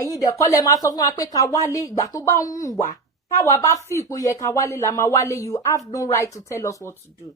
ẹ̀yin dẹ̀ kọ́ lẹ máa sọ fún wa pé ká wálé ìgbà tó bá ń wà táwa bá fi ipò yẹ ká wálé la máa wálé. You have no right to tell us what to do.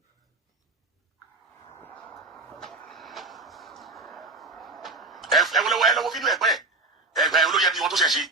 Wo fídíò ẹgbẹ́ olórí ẹbí wọn tó ṣẹ̀ṣẹ̀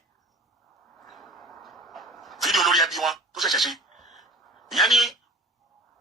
fídíò olórí ẹbí wọn tó ṣẹ̀ṣẹ̀ ìyẹn ni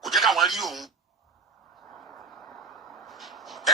kò jẹ́ káwọn rí òun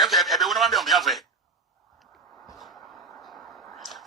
ẹbẹ̀ wọn náà bẹ̀ ọ̀bí àfẹ́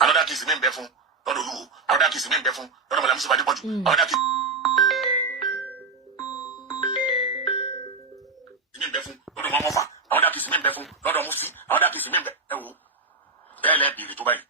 another case mi ń bẹ fún lọ́dọ̀ olúwo another case mi ń bẹ fún lọ́dọ̀ mọ̀lá mùsùlùmí adépọ̀jù another case mi ń bẹ fún lọ́dọ̀ mọ́mọ́fà another case mi ń bẹ fún lọ́dọ̀ mùsí another case mi ń bẹ ẹ̀wò ẹlẹ́bìrì tó báyìí.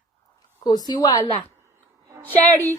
Kò sí wàhálà ṣẹ́rí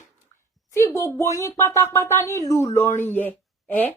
tí gbogbo yín pátápátá nílùú Ìlọrin yẹn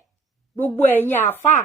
gbogbo ẹ̀yin àáfàá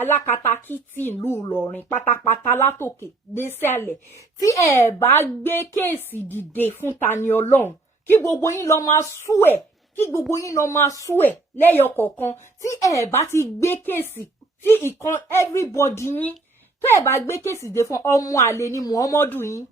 alákatakítí ìlú Ìlọrin pátápátá látòkè désàlẹ̀ tí ẹ bá gbé kéèsì dìde fún Tani Olohun kí gbogbo yín lọ máa sú ẹ̀ kí gbogbo yín lọ máa sú ẹ̀ lẹ́yọ kọ̀ọ̀kan tí ẹ bá ti gbé kéèsì tí ìkan everybody yín tó ẹ bá gbé kéèsì dìde fún ọmọ àlè ni Muhammadu yín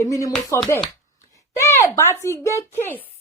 èmi ni mo sọ bẹ́ẹ̀ tẹ́ ẹ bá ti gbé kéèsì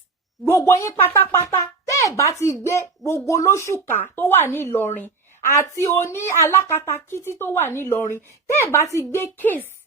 gbogbo yín pátápátá tẹ́ ẹ bá ti gbé gbogbo lóṣùkà tó wà ní Ìlọrin àti oní alákatakítí tó wà ní Ìlọrin tẹ́ ẹ bá ti gbé kéèsì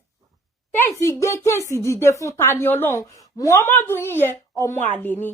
tẹ́ ẹ ti gbé kéèsì dìde fún Tani Olohun Muhammadu yín yẹn ọmọ àlè ni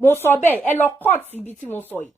mo sọ bẹ́ẹ̀ ẹ lọ court ibi tí mo sọ yìí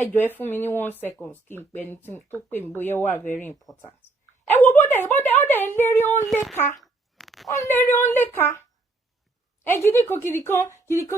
ẹ jọ̀ọ́ ẹ fún mi ní 1 second kí n pè ní tó pè mí bóyá wà very important ẹ wo bóde ọdẹ ń lérí ó ń léka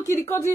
kìdìkan ti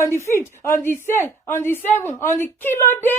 on the 5th on the 6th on the 7th on the kílódé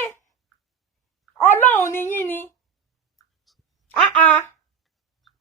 Ọlọ́run ni yín ni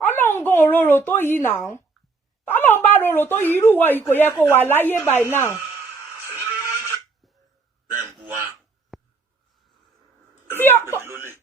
Ọlọ́run gan òróró tó yìí náà Ọlọ́run bá rorò tó yìí irúwọ yìí kò yẹ kó wà láyé by now.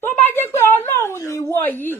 Tó bá jẹ́ pé Ọlọ́run nìwọ yìí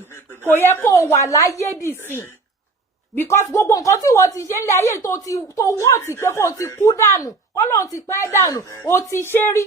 kò yẹ kó wà láyé dìsìn because gbogbo nǹkan tí wọ́n ti ṣe ń lé ayé tó wọ́n ti pé kó ti kú dànù Ọlọ́run ti pẹ́ dànù ó ti ṣe rí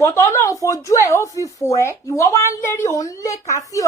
bọ̀tọ̀ Ọlọ́run fojú ẹ̀ ó fi fò ẹ́ ìwọ wá ń lérí òun léka sí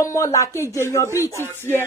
ọmọ làkejì èèyàn bíi ti tiẹ̀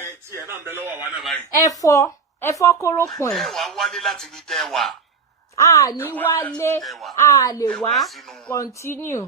ẹ̀fọ́ kórópọ̀n ẹ̀. ẹ wá wálé láti ibi tẹ́ wà. a ní wálé a lè wá continue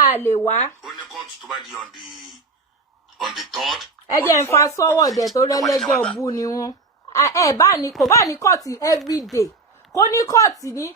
a lè wá. ó ní kóòtù tó bá di on the 3rd. ẹ jẹ́ ń fa sọ́wọ́ dẹ̀ tó rẹ́lẹ́jọ́ bú ni wọ́n. kò bá ní kóòtù every day kó ní kóòtù ní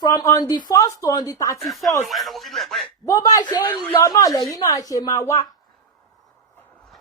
from on the 1st to on the 31st bó bá ṣe ń lọ náà lẹ́yìn náà ṣe máa wá.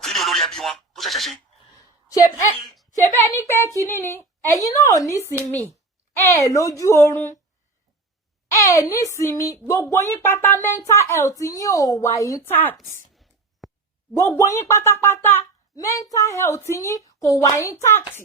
fídíò lórí ẹbí wọn tó ṣẹ̀ṣẹ̀ ṣe bẹ́ẹ̀ ní pé kinní ni ẹ̀yin náà ní sinmi lójú oorun ní sinmi gbogbo yín pátá mental health yín ò wà intact gbogbo yín pátápátá mental health yín kò wà intact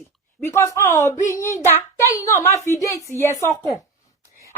because bí yín dá tẹ́yìn náà má fi déètì yẹn sọ́kàn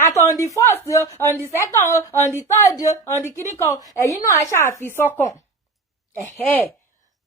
at on the 1st on the 2nd on the 3rd on the kìnnìkan ẹ̀yin náà ṣàfi sọ́kàn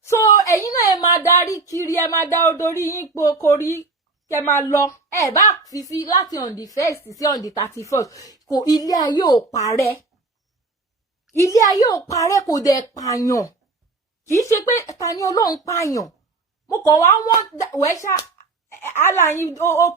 so ẹ̀yin náà ẹ máa darí kiri ẹ máa dá odori yín korí kẹ máa lọ ẹ bá fi sí láti on the 1st sí on the 31st kò ilé ayé ò parẹ́ kò dẹ̀ pààyàn kì í ṣe pé Tani Olohun pààyàn mo kàn wá wọ́n wẹ́ṣà aláyin ó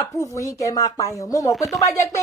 approve yín kẹ máa pààyàn mo mọ̀ pé tó bá jẹ́ pé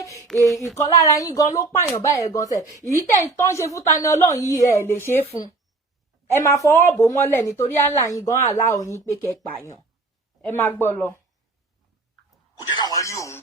ìkan lára yín gan ló pààyàn báyẹn gan sẹ̀ èyí tẹ́ ń ṣe fún Tani Olohun yìí ẹ lè ṣe é fún ẹ máa fọwọ́ bò mọ́lẹ̀ nítorí aláyin gan àlá òyìn pé kẹ pààyàn ẹ máa gbọ́ lọ. kò jẹ́ káwọn rí òun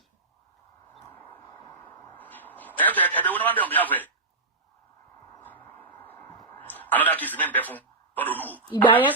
ẹ̀bẹ̀ wọn máa ń bẹ̀ ọ̀mí àfẹ́ another case mi ń bẹ fún lọ́dọ̀ olúwo ìgbà yẹn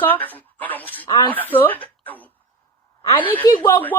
kọ́ àǹsó àní kí gbogbo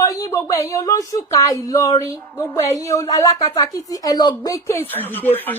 ẹ̀yin olóṣùkà Ìlọrin gbogbo ẹ̀yin alákatakítí ẹ lọ gbé kéèsì dìde fún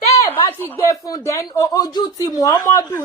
tẹ́ ẹ bá ti gbé fún then ojú ti Muhammadu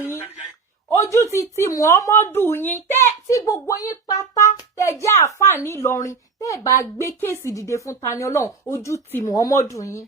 yín tí gbogbo yín pátá tẹ́ jẹ́ àfáà ní Ìlọrin tẹ́ ẹ bá gbé kéèsì dìde fún Tani Olohun ojú ti Muhammadu yín.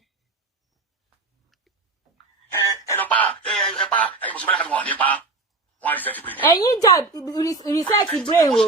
ẹ̀yin jà research brain o.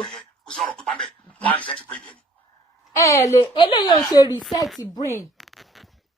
eléyìí ò ṣe reset brain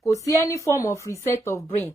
kò sí any form of reset of brain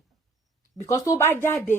because tó bá jáde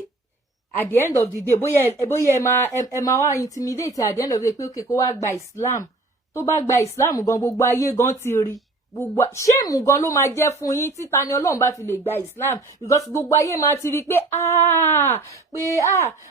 at the end of the day bóyá ẹ máa wá intimidate at the end of the day pé okay kó wá gba Islam tó bá gba Islam gan gbogbo ayé gan ti rí gbogbo shame gan ló máa jẹ́ fún yín tí Tani Olohun bá fi lè gba Islam because gbogbo ayé máa ti rí pé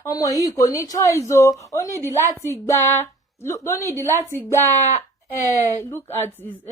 ọmọ yìí kò ní choice o ó nídìí láti gba look at his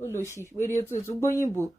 olóṣì wèrè tó gbóyìnbó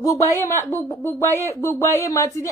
gbogbo ayé máa ti ní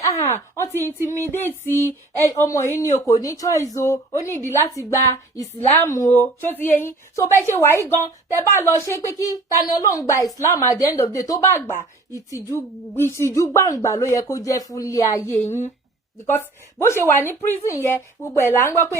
wọ́n ti intimidate ọmọ yìí ni o kò ní choice o ó nídìí láti gba Islam o ṣó ti yé yín so bẹ́ẹ̀ ṣe wáyé gan tẹ́ bá lọ ṣe pé kí Tani Olohun gba Islam at the end of the day tó bá gbà ìtìjú gbàǹgbà ló yẹ kó jẹ́ fún ilé ayé yín because bó ṣe wà ní prison yẹn gbogbo ẹ̀ là ń gbọ́ pé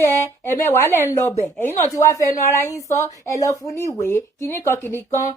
ẹ̀mẹ́wàá lẹ̀ ń lọ bẹ̀ ẹ̀yin náà ti wá fẹnu ara yín sọ ẹ lọ fún ní ìwé kìnnìkan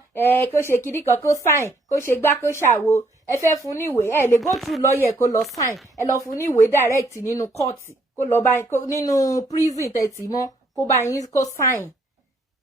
kó ṣe kìnnìkan kó sign kó ṣe gbá kó ṣàwo ẹ fẹ́ fún ní ìwé ẹ lè go through lawyer kó lọ sign ẹ lọ fún ní ìwé direct nínú court kó lọ bá nínú prison tẹ̀tì mọ́ kó bá yín kó sign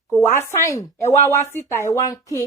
kò wá sign ẹ wá síta ẹ wá ń ké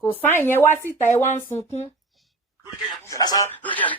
kò sign ẹ wá síta ẹ wá ń sunkún. lórí kéèyàn kúfẹ̀ lásán lórí kéèyàn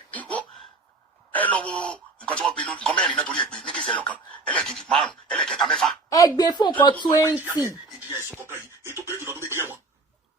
ẹ lọ wo nǹkan tí wọ́n gbé lórí nǹkan mẹ́rin náà torí ẹ̀ gbé ní kìí ṣe ẹyọkan ẹlẹ́ẹ̀kejì 5 ẹlẹ́ẹ̀kẹta 6. ẹ gbé fún nǹkan 20.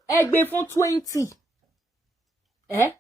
ẹ gbé fún 20.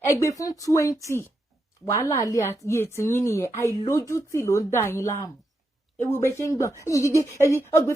ẹ gbé fún 20. wàhálà alẹ́ ayé tiyín nìyẹn àìlójútì ló ń dà yín láàmú ewu bẹ ṣe ń gbọ̀n yíyíyí ẹni ọgbẹ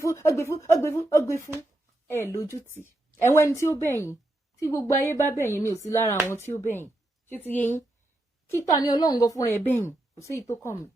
fún ẹ lójútì ẹ̀wọ̀n ẹni tí ó bẹ̀yìn tí gbogbo ayé bá bẹ̀yìn mi ò sí lára àwọn tí ó bẹ̀yìn ṣé ti yé yín kí Tani Olohun gan fúnra ẹ bẹ̀yìn kò sí èyí tó kàn mí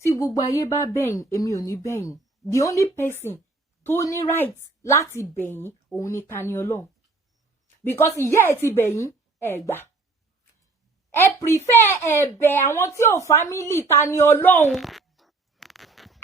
tí gbogbo ayé bá bẹ̀yìn èmi ò ní bẹ̀yìn the only person tó ní right láti bẹ̀yìn òun ni Tani Olohun because ìyá ẹ ti bẹ̀yìn ẹ gbà ẹ prefer ẹ̀bẹ̀ àwọn tí ò family Tani Olohun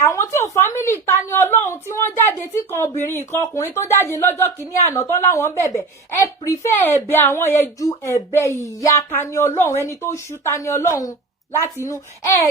àwọn tí ò family Tani Olohun tí wọ́n jáde tí kan obìnrin kan ọkùnrin tó jáde lọ́jọ́ kìíní àná tán láwọn bẹ̀bẹ̀ ẹ prefer ẹ̀bẹ̀ àwọn yẹn ju ẹ̀bẹ̀ ìyá Tani Olohun ẹni tó ṣu Tani Olohun láti inú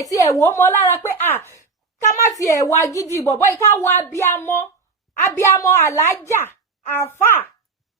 tí ẹ wò mọ́ lára pé ká má ti ẹ̀ wá gidi bọ̀bọ́ yìí ká wọ abiyamọ alájà àfà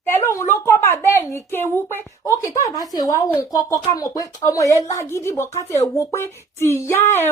tẹlóhun ló kọ́ bàbá ẹ̀ ní kéwú pé ókè tá a bá ti wá wo nǹkan kan ká mọ̀ pé ọmọ yẹn lágídí bọ̀ ká ti ẹ̀ wo pé tìyá ẹ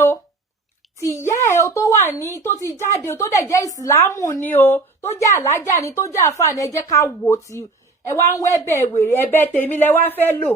o tó wà ní tó ti jáde o tó dẹ̀ jẹ́ ìsìlámù ni o tó jẹ́ alájà ni tó jẹ́ àfà ni ẹ jẹ́ ká wò tí ẹ wá ń wẹ́bẹ̀ wèrè ẹ̀bẹ̀ tèmi lẹ wá fẹ́ lò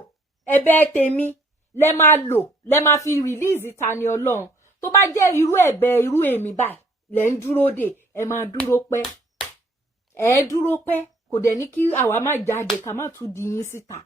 ẹ̀bẹ̀ tèmi lẹ máa lò lẹ máa fi release Tani Olohun tó bá jẹ́ irú ẹ̀bẹ̀ irú èmi báyìí lẹ ń dúró dè ẹ máa dúró pẹ́ ẹ dúró pẹ́ kò dẹ̀ ní kí àwa má jáde ká má tún di yín síta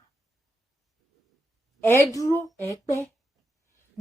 ẹ dúró ẹ pẹ́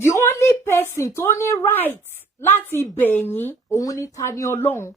the only person tó ní right láti bẹ̀yìn òun ni Tani Olohun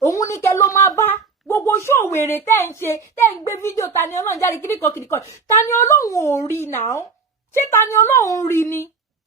òun ní kẹ́ ló máa bá gbogbo ṣòwèrè tẹ́ ń ṣe tẹ́ ń gbé fídíò Tani Olohun jáde kíríkan Tani Olohun ò rí náà ṣé Tani Olohun rí ni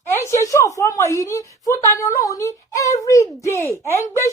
ẹ ń ṣe show fún ọmọ yìí ní fún Tani Olohun ní every day ẹ ń gbé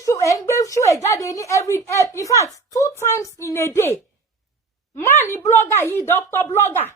show ẹ jáde ní in fact 2 times in a day man ni blogger yìí doctor blogger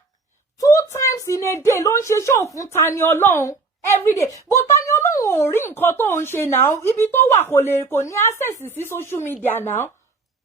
2 times in a day ló ń ṣe show fún Tani Olohun every day but Tani Olohun ò rí nǹkan tó ń ṣe now ibi tó wà kò ní access sí social media now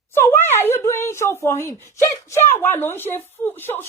so why are you doing show for him ṣé àwa ló ń ṣe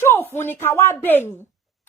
show fún ni ká wá bẹ̀yìn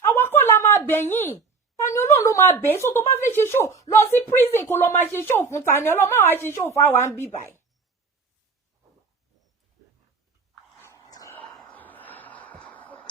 àwa kọ́ la máa bẹ̀yìn Tani Olohun ló máa bẹ̀ so tó bá fẹ́ ṣe show lọ sí prison kó lọ máa ṣe show fún Tani Olohun má wá ṣe show fún àwa ń bí báyìí.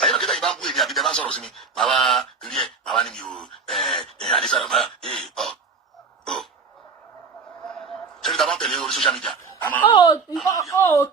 ẹ̀yin náà kí lẹ́yìn bá ń bú èmi àbí tẹ́ bá ń sọ̀rọ̀ sí mi bàbá rí ẹ̀ bàbá ní mi ò àdísàrà máa ṣé ní ta bá ń tẹ̀lé orí social media a máa.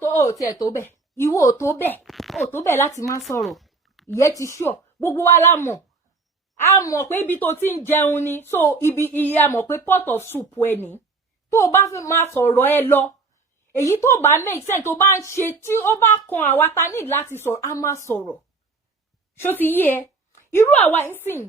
ó tiẹ̀ tó bẹ̀ ìwọ ò tó bẹ̀ láti má sọ̀rọ̀ ìyẹn ti ṣọ̀ gbogbo wa la mọ̀ a mọ̀ pé ibi tó ti ń jẹun ni so iye a mọ̀ pé pot of soup ẹ ní tó o bá fi máa sọ̀rọ̀ ẹ lọ èyí tó bá make sense tó bá ń ṣe tí ó bá kan àwa ta ní láti sọ̀rọ̀ a máa sọ̀rọ̀ ṣó ti yé ẹ irú àwa ìsìn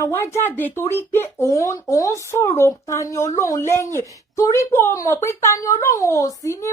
àwa jáde torí pé òun sọ̀rọ̀ Tani Olohun lẹ́yìn torí pé o mọ̀ pé Tani Olohun ò sí ní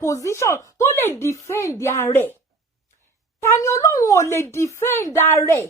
position tó lè defend ààrẹ Tani Olohun ò lè defend ààrẹ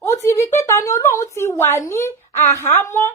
o ti rí pé Tani Olohun ti wà ní àhámọ́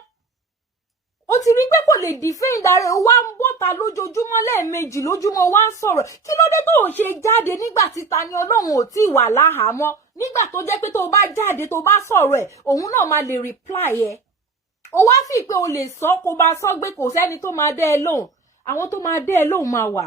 o ti rí pé kò lè defend ààrẹ o wá ń bọ́ta lójoojúmọ́ lẹ́ẹ̀mejì lójúmọ́ wá ń sọ̀rọ̀ kí ló dé tó ò ṣe jáde nígbà tí Tani Olohun ò tí wà láhàámọ́ nígbà tó jẹ́ pé tó bá jáde tó bá sọ̀rọ̀ ẹ̀ òun náà máa lè reply ẹ̀ ó wá fi pé o lè sọ kó bá sọ gbé kò sẹ́ni tó máa dẹ́ ẹ lóhùn àwọn tó máa dẹ́ ẹ lóhùn máa wà.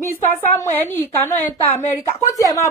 Mr. Samuel ní ìkànnà enter America kó tiẹ̀ máa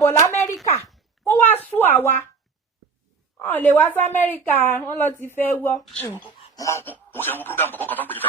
bọ̀ l'Amẹ́ríkà kó wá sú àwa wọn lè wá sí Amẹ́ríkà wọn lọ ti fẹ́ wọ́.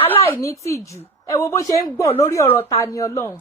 aláìní tìjú ẹ wo bó ṣe ń gbọ̀n lórí ọ̀rọ̀ Tani Ọlọ́run.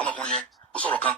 ọmọkùnrin yẹn ó sọ̀rọ̀ kan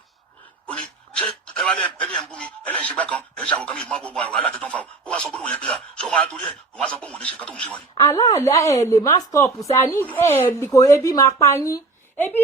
ó ní ṣé ẹ wá lẹ ẹni ẹ ń bú mi ẹlẹ́yìn ṣe gbá kan ẹ ń ṣàwọn kan mi ìmọ̀ gbogbo àrùn aláàtẹ̀ tó ń fa ó wá sọ pé òun yẹn gbéra ṣé òun á torí ẹ̀ òun á sọ pé òun ò ní ṣe nǹkan tó ń ṣe wọ́n ni. aláàlá ẹ lè má stop sani ẹ kò ebi máa pa yín ebi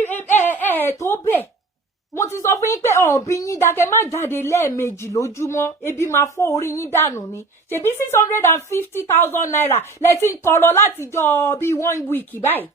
ẹ tó bẹ́ẹ̀ mo ti sọ fún yín pé ọ̀bí yín dákẹ́ má jáde lẹ́ẹ̀mejì lójúmọ́ ebi máa fọ́ orí yín dànù ni ṣebí 650,000 naira lẹ ti ń tọrọ látijọ́ bíi 1 week báyìí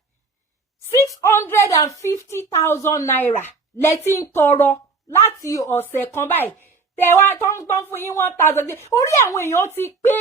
650,000 naira lẹ ti ń tọrọ láti ọ̀sẹ̀ kan báyìí tẹ̀wá tó ń gbọ́n fún yín 1,000 orí àwọn èèyàn ti pé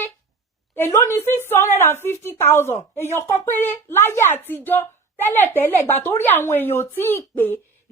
èló ni 650,000 èèyàn kan péré láyé àtijọ́ tẹ́lẹ̀tẹ́lẹ̀ gbà tó rí àwọn èèyàn tí ì pé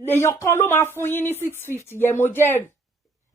lèèyàn kan ló máa fún yín ní 650 yẹn mo jẹ́rìí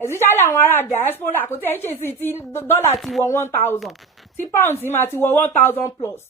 especially àwọn ará diaspora kò tí ẹ ń ṣe sí tí dọ́là ti wọ 1,000 tí pounds máa ti wọ 1,000 plus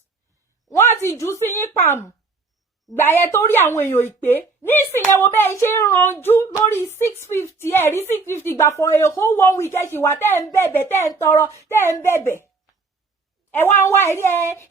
wọ́n á ti jù sí yín pàmù gbà yẹn tó rí àwọn èèyàn ìpè nísìnyí wo bẹ́ẹ̀ ṣe ń ranjú lórí 650 rí 650 gbà for a whole 1 week ẹ ṣì wà tẹ́ ń bẹ̀bẹ̀ tẹ́ ń tọrọ tẹ́ ń bẹ̀bẹ̀ ẹ wá ń wá ẹ̀rí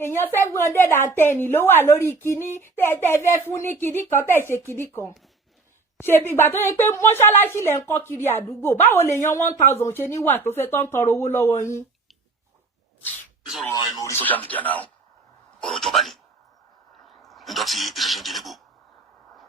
èèyàn 710 ló wà lórí kinní tẹ́ fẹ́ fún ní kinní kan tẹ́ ṣe kinní kan ṣebí ìgbà tó yẹ pé mọ́ṣáláṣí lẹ̀ ń kọ́ kiri àdúgbò báwo lè yan 1,000 ṣe níwà tó fẹ́ tó ń tọrọ owó lọ́wọ́ yín. ìṣòro ẹnu orí social media náà ọ̀rọ̀ ìjọba ni níjọ́ tí ìṣẹ̀ṣẹ̀ ń di légbò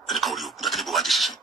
ẹnìkan orí o níjọ́ tí légbò wá ń di ṣinṣin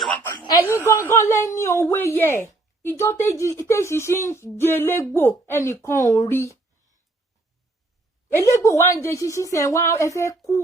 ẹ wá ń pariwo. ẹ̀yin gangan lẹ́ni òwe yẹ ìjọ tẹ́ṣiṣẹ́ ń jẹ légbò ẹnìkan ò rí elégbò wá ń jẹ ṣinṣin sẹ́ wá ẹ fẹ́ kú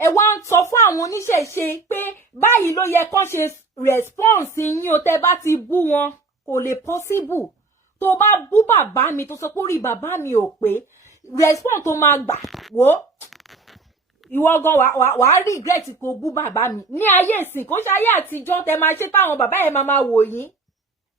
ẹ wá ń sọ fún àwọn oníṣẹ̀ṣe pé báyìí ló yẹ kán ṣe response yín o tẹ́ bá ti bú wọn kò lè possible tó bá bú bàbá mi tó sọ pé orí bàbá mi ò pé response tó máa gbà wò ìwọ gan wàá regret kó bú bàbá mi ní ayé ìsìn kó ṣe ayé àtijọ́ tẹ́ máa ṣe táwọn bàbá yẹn máa wò yín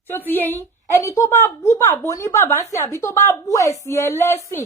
ṣó ti yé yín ẹni tó bá bú bàbá oníbàbá sí àbí tó bá bú ẹ̀sìn ẹlẹ́sìn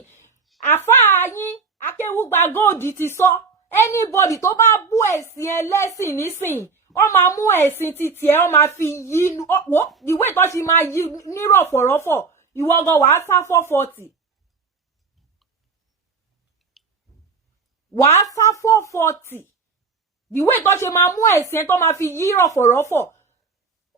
àfáà yín akéwúgba góòdì ti sọ anybody tó bá bú ẹ̀sìn ẹlẹ́sìn nísìn wọ́n máa mú ẹ̀sìn títí ẹ̀ wọ́n máa fi yí wò ìwé tó ṣe máa yí nírọ̀fọ̀rọ̀fọ̀ ìwọ gan wàá sá 440 wàá sá 440 ìwé tó ṣe máa mú ẹ̀sìn ẹ̀ tó máa fi yí rọ̀fọ̀rọ̀fọ̀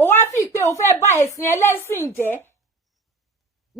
ó wá fi pé o fẹ́ bá ẹ̀sìn ẹlẹ́sìn jẹ́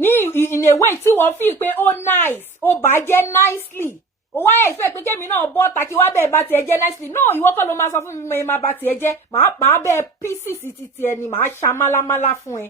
ní ìnèwé tí wọ́n fi pé ó nice ó bàjẹ́ nicely ó wá expect pé kémi náà bọ́ takí wá bẹ́ẹ̀ bá tiẹ̀ jẹ́ nicely no ìwọ kọ́ ló máa sọ fún mi mo máa bá tiẹ̀ jẹ́ màá bẹ́ẹ̀ pieces ti tiẹ̀ ni màá ṣa málámálá fún ẹ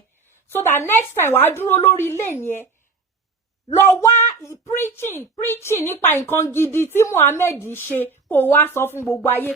so that next time wàá dúró lórí ilé yẹn lọ wá preaching nípa nǹkan gidi tí Muhammed ṣe kó wá sọ fún gbogbo ayé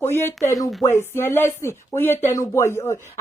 kó yé tẹnubọ ẹ̀sìn ẹlẹ́sìn kó yé tẹnubọ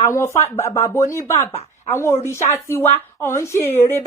àwọn bàbá oníbàbà àwọn òrìṣà tiwa ọ̀n ṣe èrè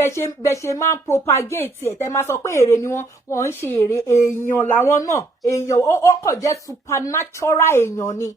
bẹ́ ṣe máa ń propagate ẹ̀ tẹ́ máa sọ pé èrè ni wọ́n ń ṣe èrè èèyàn làwọn náà èèyàn ó kàn jẹ́ supernatural èèyàn ni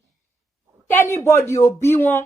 anybody ò bí wọn.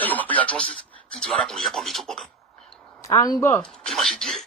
ẹ yóò máa gbé atrocity títí arákùnrin yẹn kọ́ mi tó pọ̀ gan. à ń gbọ́. kí má ṣe díẹ̀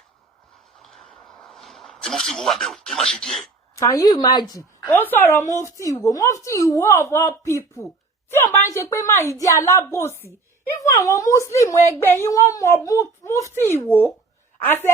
tí mufti wo wà bẹ́ẹ̀ o kí má ṣe díẹ̀. Can you imagine? Ó sọ̀rọ̀ mufti wo of all people. Tí ó bá ń ṣe pé máa yìí jẹ́ alábòsí. Ifun àwọn Muslim ẹgbẹ́ yín wọ́n mọ mufti wo. Àṣẹ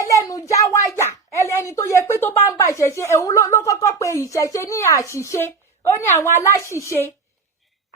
ẹlẹ́nu jáwáyà ẹlẹ́ni tó yẹ pé tó bá ń ba ìṣẹ̀ṣe òun ló kọ́kọ́ pé ìṣẹ̀ṣe ní àṣìṣe. Ó ní àwọn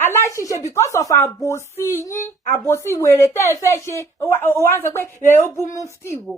aláṣìṣe because of àbòsí yín àbòsí wèrè tẹ́ ẹ fẹ́ ṣe ó wá ń sọ pé ó bú mufti wo.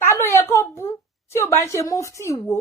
Ta ló yẹ kó bú tí ó bá ń ṣe mufti wo?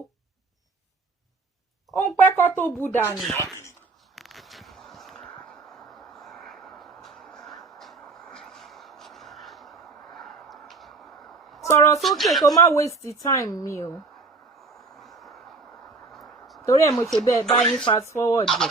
Ó ń pẹ́ kọ́ tó bú dànù. Sọ̀rọ̀ sókè tó má waste time mi o. Torí ẹ̀ mo ṣe bẹ́ẹ̀ bá yín fast forward yẹ.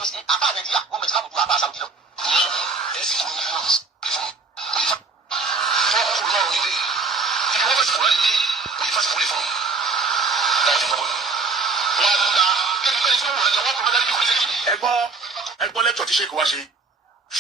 ẹgbọ́n lecture tí sheik wá ṣe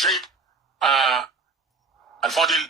sheik Alfadil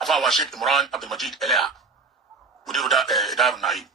afawa sheik Imran Abdulmajid Eleha mudiru Darun Naim.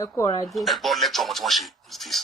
ẹ kú ọ̀rọ̀ ajé. ẹgbọ́n lecture wọn tí wọ́n ṣe is this.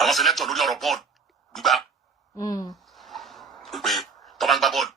àwọn ṣe lecture lórí ọ̀rọ̀ bọ́ọ̀lù gbígbá. pé tó bá ń gbá bọ́ọ̀lù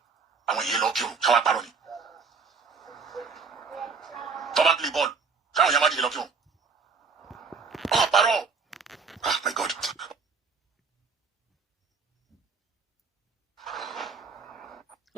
àwọn èèyàn lọ kírun káwá parọ́ ni. tó bá ń play bọ́ọ̀lù káwọn èèyàn má dìde lọ kírun. Parọ́. Oh my God.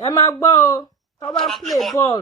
ẹ máa gbọ́ o tó bá ń play ball.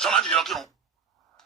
sọ ma dìde lọ kírun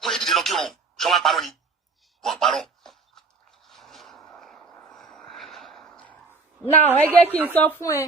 wọ́n yé dìde lọ kírun sọ ma parọ́ ni wọ́n parọ́. now ẹ jẹ́ kí n sọ fún ẹ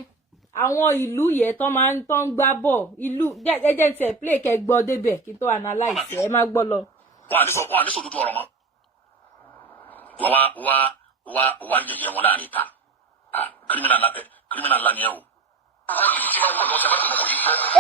àwọn ìlú yẹn tó máa ń gbá bọ̀ ìlú jẹ́jẹ́ tí ẹ play kẹ́ gbọ́ débẹ̀ kí n tó analyse ẹ má gbọ́ lọ. wọ́n á ní sòdodo ọ̀rọ̀ mọ́ wá ní yẹ̀yẹ̀ wọn láàrin ta criminal ńlá ni ẹ o.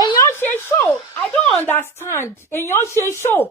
èèyàn ṣe show I don't understand èèyàn ṣe show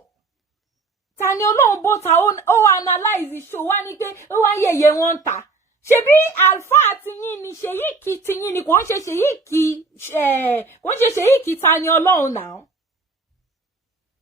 Tani Olorun bọ́ta ó analyse show wá ní pé ó wá yẹ̀yẹ̀ wọn ta ṣebí alfa àti yín ni ṣèyíkì ti yín ni kò ń ṣe ṣèyíkì Tani Olorun náà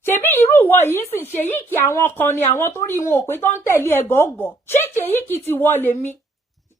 ṣebí irú ìwọ yìí sì ṣèyíkì àwọn kan ni àwọn tó rí wọn ò pé tó ń tẹ̀lé ẹgọọgọ ṣé ṣèyíkì ti wọ lèmi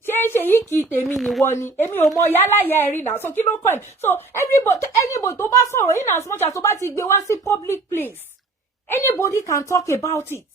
ṣé ṣèyíkì tèmi nìwọ ni èmi ò mọ yálàyà ẹ̀rí náà so kí ló kọ́ ẹ̀ so anybody tó bá sọ̀rọ̀ in as much as tó bá ti gbé wá sí public place anybody can talk about it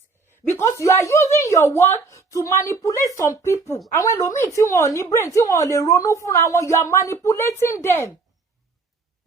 because you are using your word to manipulate some people àwọn ẹlòmíì tí wọn ò ní brain tí wọn ò lè ronú fúnra wọn you are manipulating them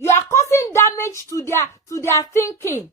you are causing damage to their thinking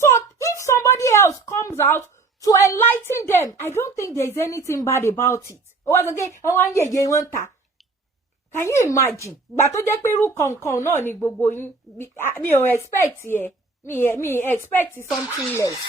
so if somebody else comes out to enlighten them I don't think there is anything bad about it ó wá sọ pé wọn yẹ̀yẹ̀ wọn ta can you imagine gbà tó jẹ́ pé irú kankan náà ni gbogbo yín mi ò expect ẹ mi expect something less.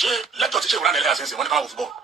ṣé lẹ́tọ̀ tí ṣe ìwúrà nílẹ̀ àṣẹṣe wọ́n ní káwọn wo fúbọ́ọ̀lù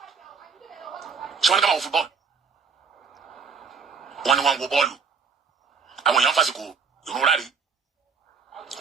ṣé wọ́n ní káwọn wo fúbọ́ọ̀lù wọ́n ní wọ́n ń wo bọ́ọ̀lù àwọn èèyàn fàsìkò ìrun rárí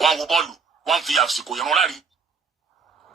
wọ́n ń wo bọ́ọ̀lù wọ́n ń fi àsìkò ìrun rárí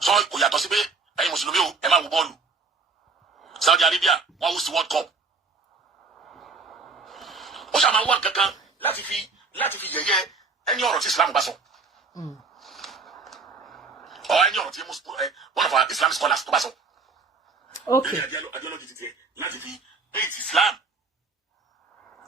sọ kò yàtọ̀ sí pé ẹ̀yin mùsùlùmí o ẹ máa wo bọ́ọ̀lù Saudi Arabia wọ́n wú sí World Cup ó ṣàmà wà kankan láti fi yẹ̀yẹ́ ẹni ọ̀rọ̀ tí Islam bá sọ. Or any of one of our Islamic scholars to pass. Okay. Ideology today, láti fi hate Islam.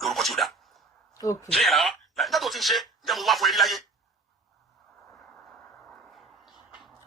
Lórúkọ tí ó dá. Okay. Ṣé yàrá nígbà tó ti ń ṣe jẹ́ mo wá fún ẹrí láyé.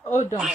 Hold on.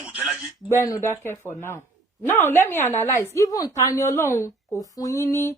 Gbẹ́nu dákẹ́ for now. Now let me analyze. Even Tani Olorun kò fún yín ní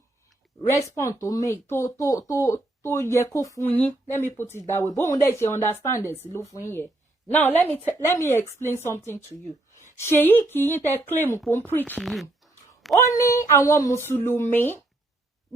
response to make tó yẹ kó fún yín. Let me put it that way. Bóun dẹ̀ ṣe understand ẹ̀ sí ló fún yín yẹn. Now let me explain something to you. Sheikh yín tẹ́ claim pon preach yìí. Ó ní àwọn Mùsùlùmí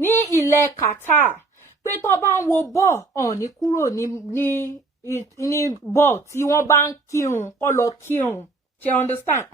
ní ilẹ̀ Qatar pé tó bá ń wo ball on ní kúrò ní ball tí wọ́n bá ń kírun kó lọ kírun. You understand?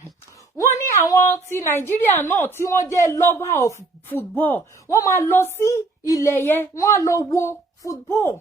Wọ́n ní àwọn ti Nigeria náà tí wọ́n jẹ́ lover of football. Wọ́n máa lọ sí ilẹ̀ yẹn, wọ́n lọ wo football.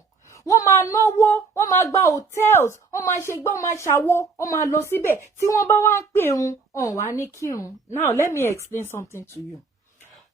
Wọ́n máa náwó, wọ́n máa gba hotels, wọ́n máa ṣe gbọ́n máa ṣàwó, wọ́n máa lọ síbẹ̀ tí wọ́n bá wá ń pèrun ọ̀n wá ní kírun. Now let me explain something to you.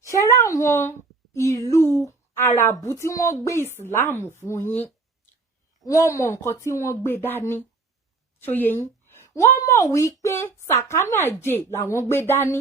Ṣé láwọn ìlú Àràbù tí wọ́n gbé Ìsìláàmù fún yín, wọ́n mọ nǹkan tí wọ́n gbé dání. Ṣóyé yín? Wọ́n mọ̀ wípé sàkámàjè làwọn gbé dání.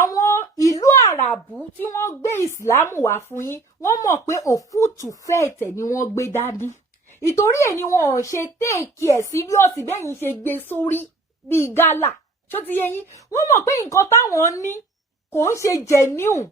Àwọn ìlú Àràbù tí wọ́n gbé Ìsìlámù wá fún yín wọ́n mọ̀ pé òfútù fẹ́ẹ̀tẹ̀ ni wọ́n gbé dání ìtorí ẹ̀ ni wọn ò ṣe téèkì ẹ̀ síríọ̀sì bẹ́yìn ṣe gbé sórí bíi gálà ṣó ti yé yín wọ́n mọ̀ pé nǹkan táwọn ní kò ń ṣe genuine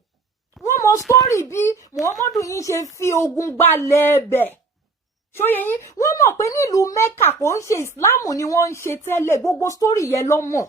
wọ́n mọ̀ story bí Muhammadu yín ṣe fi ogun gbalẹ̀ ẹbẹ̀ ṣó yé yín wọ́n mọ̀ pé nílùú Mẹ́kà kò ń ṣe Ìsìlámù ni wọ́n ń ṣe tẹ́lẹ̀ gbogbo story yẹn ló mọ̀.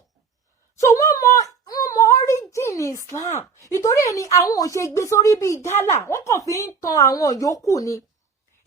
so wọ́n mọ origin Islam ìtorí ẹ̀ ni àwọn ò ṣe gbé sórí bíi gálà wọ́n kàn fi ń tan àwọn yòókù ni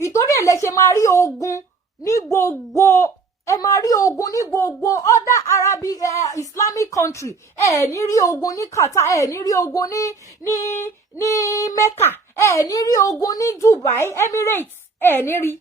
ìtorí ẹ̀ lẹ ṣe máa rí ogun ní gbogbo ẹ máa rí ogun ní gbogbo other Arabic Islamic country ẹ ní rí ogun ní Qatar ẹ ní rí ogun ní Mecca ẹ ní rí ogun ní Dubai Emirates ẹ ní rí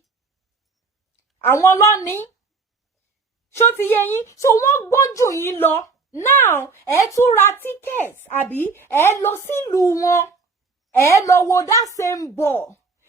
àwọn lọ́ní ṣó ti yé yín so wọ́n gbọ́njù yín lọ now ẹ tún ra tickets àbí ẹ lọ sílùú wọn ẹ lọ wo that same ball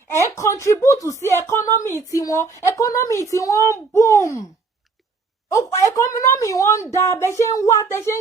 ẹ contribute sí economy tiwọn boom economy wọn ń da bẹ ṣe ń wá tẹ ṣe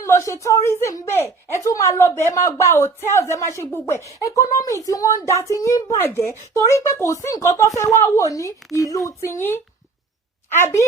ń lọ ṣe tourism bẹ́ẹ̀ ẹ tún máa lọ bẹ́ẹ̀ máa gba hotels ẹ máa ṣe gbogbo ẹ̀ economy tí wọ́n ń da ti yín bàjẹ́ torí pé kò sí nǹkan tó fẹ́ wá wò ní ìlú tiyín àbí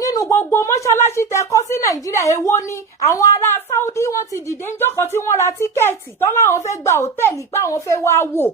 nínú gbogbo mọ́ṣáláṣí tẹ kọ́ sí Nàìjíríà èwo ni àwọn ará Saudi wọ́n ti dìde ńjọ́ kan tí wọ́n ra tíkẹ́ẹ̀tì tán láwọn fẹ́ gba hòtẹ́ẹ̀lì pé àwọn fẹ́ wá wò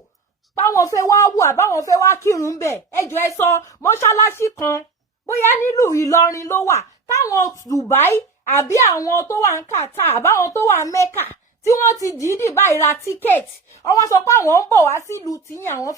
àbáwọn fẹ́ wá kírun bẹ́ẹ̀ ẹjọ́ ẹ sọ mọ́ṣáláṣí kan bóyá nílùú Ìlọrin ló wà táwọn Dubai àbí àwọn tó wà ní Qatar àbáwọn tó wà ní Mecca tí wọ́n ti dìídì báyìí ra tíkẹ́ẹ̀tì wọ́n sọ pé àwọn ń bọ̀ wá sílùú tiyín àwọn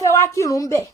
fẹ́ wá kírun bẹ́ẹ̀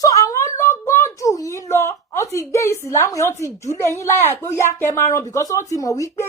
so àwọn lọ́gbọ́n jù yín lọ wọ́n ti gbé ìsìlámù yẹn ti jùlé yín láyà pé ó yá kẹ́ máa ran because wọ́n ti mọ̀ wípé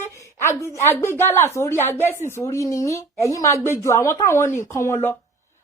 agbégálà sórí agbẹ́sìn sórí ni yín ẹ̀yin máa gbé ju àwọn táwọn ní nǹkan wọn lọ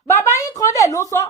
bàbá yín kan dẹ̀ ló sọ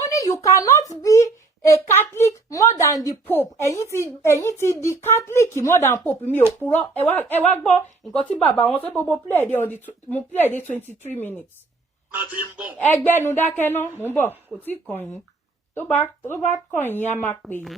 ó ní you cannot be a Catholic more than the Pope ẹ̀yin ti di Catholic more than Pope mi ò purọ́ ẹ wá gbọ́ nǹkan tí bàbá wọn ṣe gbogbo play dey on the mo play dey 23 minutes ẹgbẹ́nu dákẹ́ náà mò ń bọ̀ kò tí kàn yín tó bá kàn yín a máa pè yín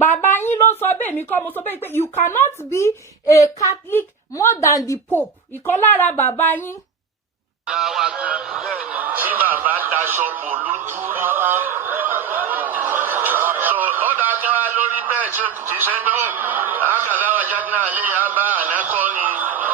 bàbá yín ló sọ bẹ́ẹ̀ mi kọ́ mo sọ bẹ́ẹ̀ pé you cannot be a Catholic more than the Pope ìkan lára bàbá yín. tí bàbá daṣọ bò lójú so ó dá kí wá lórí bẹ́ẹ̀ tí kì í ṣe pé àkàdá wa jáde náà lè yá bá ànákọ́ ni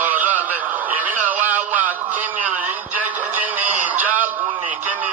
ọ̀rọ̀ náà bẹ́ẹ̀ èmi náà wá kí ni òye jẹ́ kí ni ìjáàbù ni kí ni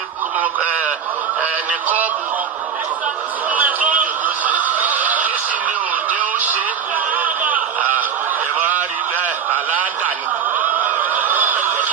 nìkọ́ọ̀bù kí sì ni òde ó ṣe ìbá rí bẹ́ẹ̀ aládàá ni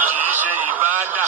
kì í ṣe ìbádà.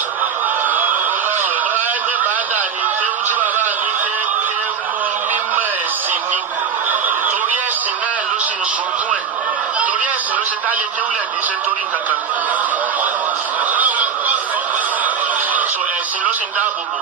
So ẹ̀sìn ló sì ń dáàbò bò.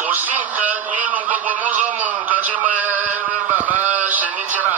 Kò sí nǹkan nínú gbogbo mọ́sọ́mù nǹkan tí bàbá ṣe ní tíra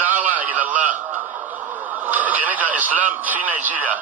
dáwà ìlàlá. Kìnìkan Islam fi Nàìjíríà.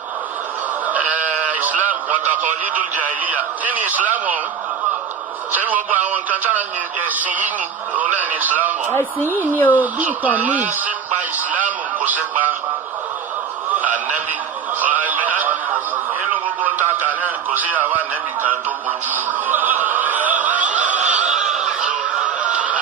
Islam wàtàkọ̀ lídùn jàìlíyà. Kí ni Islam ọ̀hún? Ṣé gbogbo àwọn nǹkan táwọn ẹ̀sìn yìí ni òun náà ni Islam ọ̀hún? Ẹ̀sìn yìí ni o bí nǹkan míì. Kò sí pa Islam kò sí pa ànábì. Inú gbogbo ntaka náà kò sí àwa ànábì kan tó gbójú. So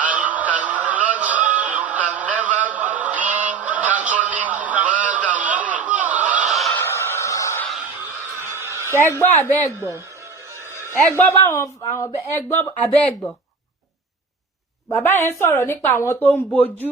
and you can never be Catholic more than Pope. Ẹ gbọ́ abẹ́ ẹ̀gbọ́ ẹ gbọ́ báwọn ẹ gbọ́ abẹ́ ẹ̀gbọ́ bàbá yẹn sọ̀rọ̀ nípa àwọn tó ń bojú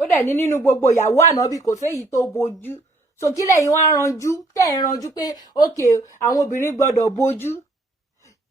ó dẹ̀ ní nínú gbogbo ìyàwó ànábì kò séyìí tó bojú so kí lẹ́yìn wá ranjú tẹ́ ẹ̀ ranjú pé ókè àwọn obìnrin gbọ́dọ̀ bojú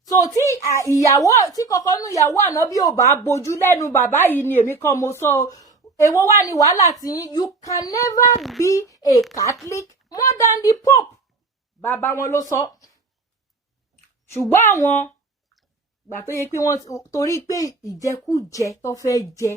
so tí ìyàwó tí kọ̀ọ̀kan nú ìyàwó ànábì ò bá bojú lẹ́nu bàbá yìí ni èmi kan mo sọ èwo wá ní wàhálà tí you can never be a Catholic more than the Pope bàbá wọn ló sọ ṣùgbọ́n àwọn gbà tó yẹ pé wọ́n torí pé ìjẹkújẹ tó fẹ́ jẹ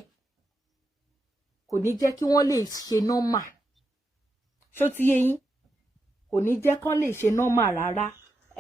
kò ní jẹ́ kí wọ́n lè ṣe nọ́mà ṣó ti yé yín kò ní jẹ́ kán lè ṣe nọ́mà rárá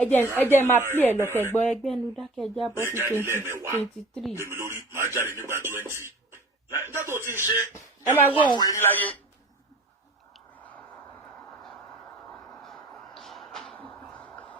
ẹ jẹ́ máa pè ẹ̀ lọ́kẹ́ gbọ́ ẹgbẹ́ nu dákẹ́ já bọ́ sí 2023. ẹ máa gbọ́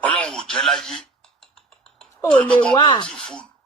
Ọlọ́run ò jẹ́ láyé ó lè wá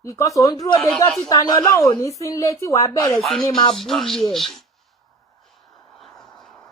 because òun dúró dejọ́ tí Tani Ọlọ́run ò ní sí nílé tí wàá bẹ̀rẹ̀ sí ní máa búlì ẹ̀.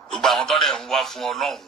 Gbogbo àwọn tọ́lẹ̀ ń wá fún Ọlọ́run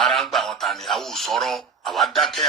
ara ń gbà wọn Tani àwọn ò sọ̀rọ̀ àwa dákẹ́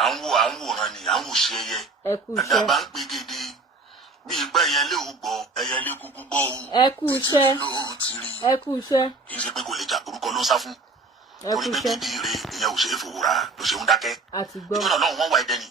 à ń wòran ni à ń wò ṣe ẹyẹ àdàbà ń pegede bí ìgbà ẹyẹlé ò gbọ́ ẹyẹlé kúkú gbọ́ o. Ẹ kú iṣẹ́. Ẹ kú iṣẹ́. Kì í ṣe pé kò lè jà orúkọ ló sá fún. Torí pé bíbí rẹ̀ èèyàn ò ṣe é fowó ra ló ṣe ń dákẹ́. Àti gbọ́. Ìjọba náà wọ́n wá ẹdẹ ni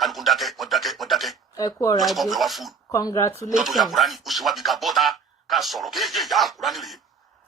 kálukú dákẹ́ wọ́n dákẹ́. Ẹ kú ọ̀rọ̀ ajé. Congratulations. Lọ́tọ̀ Yakurani ó ṣe wá bí ká bọ́ta ká sọ̀rọ̀ kéèké Yakurani rèé.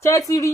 Ṣé ti rí?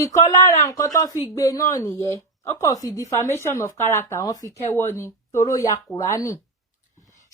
Ìkan lára nǹkan tó fi gbé náà nìyẹn. Ó kàn fi defamation of character wọ́n fi kẹ́wọ́ ni toró Yakurani.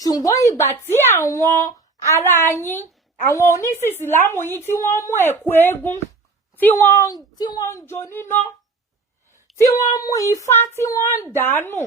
Ṣùgbọ́n ìgbà tí àwọn ará yín àwọn onísìsìlámù yín tí wọ́n mú ẹ̀kú eégún tí wọ́n ń jó níná tí wọ́n mú ifá tí wọ́n ń dànù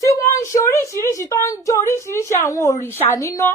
tí wọ́n ń ṣe oríṣiríṣi tó ń jó oríṣiríṣi àwọn òrìṣà níná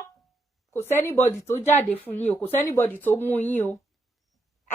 kò sẹ́nibọ̀dì tó jáde fún yín o kò sẹ́nibọ̀dì tó mú yín o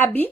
àbí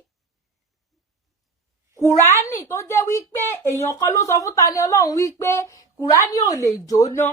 Kùránì tó jẹ́ wípé èèyàn kan ló sọ fún Tani Ọlọ́run wípé Kùránì ò lè jóná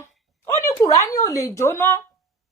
ó ní Kùránì ò lè jóná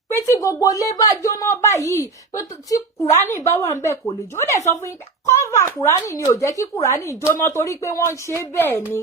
pé tí gbogbo ilé bá jóná báyìí pé tí Kùránì bá wà ńbẹ̀ kò lè jó ó dẹ̀ sọ fún yín pé cover Kùránì ni ò jẹ́ kí Kùránì jóná torí pé wọ́n ń ṣe bẹ́ẹ̀ ni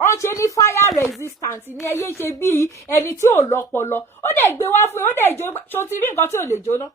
wọ́n ṣe ní fire resistant ní ẹyẹ ṣe bí ẹni tí ò lọ́pọlọ ó dẹ̀ gbé wá fún yín ó dẹ̀ jó ṣó ti rí nǹkan tí ò lè jóná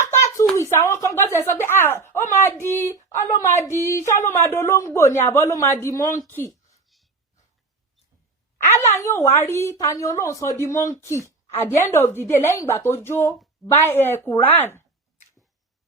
after 2 weeks àwọn kan gbọ́ tẹ̀ sọ pé ó máa di ṣá ló máa dolóńgbò ni àbọ̀ ló máa di monkey Allah yóò wá rí Tani Ọlọ́run sọ di monkey at the end of the day lẹ́yìn ìgbà tó jó Quran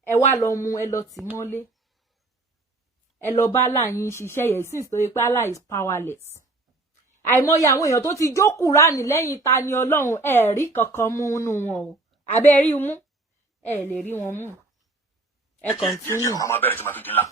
ẹ wá lọ mú ẹ lọ tì mọ́lé ẹ lọ bá Allah yín ṣiṣẹ́ yẹn since tó yẹ pé Allah is powerless àìmọye àwọn èèyàn tó ti jó Quran lẹ́yìn Tani Ọlọ́run ẹ rí kankan mú nínú wọn o àbẹ́ rí mú ẹ lè rí wọn mú ẹ continue. díẹ̀ ọ̀nà máa bẹ̀rẹ̀ tí máa fi dín lá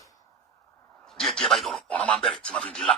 díẹ̀ báyìí lọ́rọ̀ ọ̀nà máa bẹ̀rẹ̀ tí máa fi dín lá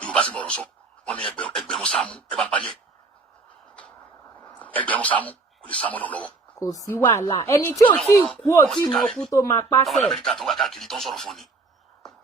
Yorùbá sì bọ̀rọ̀ sọ wọ́n ní ẹgbẹ̀rún sáàmù ẹ bá ń parí ẹ̀ ẹgbẹ̀rún sáàmù kò lè sáàmù lọ́wọ́. kò sí wàhálà ẹni tí ò tí kú ò tí mọ kú tó máa pàṣẹ. àwọn Amẹ́ríkà tó wà káàkiri tó ń sọ̀rọ̀ fún ni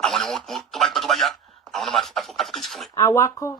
àwọn ni wọ́n tó bá pẹ́ tó bá yá àwọn náà máa advocate fún ẹ. àwakọ̀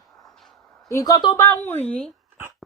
nǹkan tó bá wù yín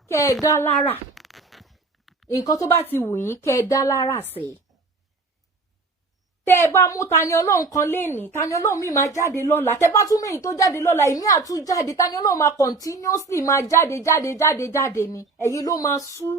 kẹ́ ẹ dá lára nǹkan tó bá ti wù yín kẹ́ ẹ dá lára sẹ́ tẹ́ ẹ bá mú Tani Ọlọ́run kan lénìí Tani Ọlọ́run mi máa jáde lọ́la tẹ́ bá tún mẹ́yìn tó jáde lọ́la ìmí àtún jáde Tani Ọlọ́run máa continuously máa jáde ni ẹ̀yin ló máa sú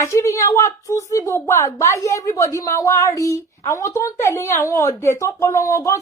àṣírí yẹn wá tú sí gbogbo àgbáyé everybody máa wá rí àwọn tó ń tẹ̀lé yẹn àwọn ọ̀dẹ̀ tó pọlọ wọn gan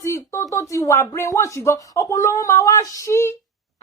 tó ti wà brainwash gan ọpọlọ wọn máa wá ṣí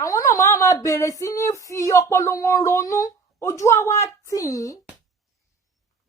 àwọn náà máa bẹ̀rẹ̀ sí ní fi ọpọlọ wọn ronú ojú àwa tì yín.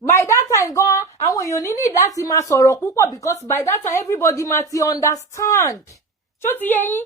By that time gan àwọn èèyàn ní need láti máa sọ̀rọ̀ púpọ̀ because by that time everybody máa ti understand ṣó ti yé yín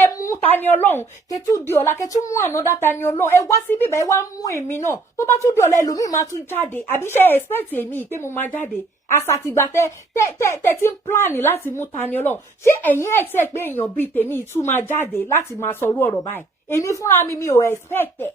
ẹ mú Tani Ọlọ́run kẹtù di ọ̀la kẹtù mú another Tani Ọlọ́run ẹ wá sí bíbá ẹ wá mú èmi náà tó bá tún di ọ̀la ẹlòmíì máa tún jáde àbí ṣe expect èmi pé mo máa jáde àsàtìgbà tẹ ti ń plan láti mú Tani Ọlọ́run ṣé ẹ̀yin expect pé èèyàn bíi tèmi tún máa jáde láti máa sọrú ọ̀rọ̀ báyìí èmi fúnra mi ò expect ẹ̀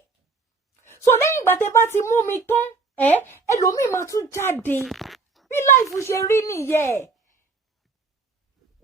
so lẹ́yìn ìgbà tẹ bá ti mú mi tán ẹlòmíì máa tún jáde bí láìfù ṣe rí nìyẹn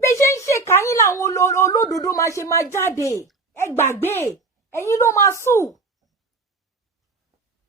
bí ṣe ń ṣe káyín làwọn olódodo máa ṣe máa jáde ẹ gbàgbé ẹ̀yin ló máa sùn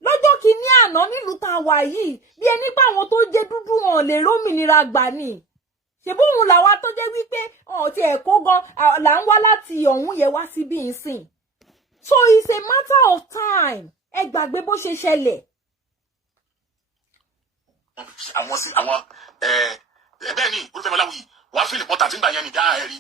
lọ́jọ́ kìíní àná nílùú tá a wà yìí bí ẹni pé àwọn tó jẹ́ dúdú wọn lè rómìnira gbà ni ṣèbóhùn làwa tó jẹ́ wípé ti ẹ̀kọ́ gan là ń wá láti ọ̀hún yẹn wá síbí ìsìn so it's a matter of time ẹ gbàgbé bó ṣe ṣẹlẹ̀. àwọn bẹ́ẹ̀ ni olùfẹ́mi aláwọ̀ yìí wọ́n á fìlì pọ́tà tí ń gbà yẹn ní dáa ẹ̀rí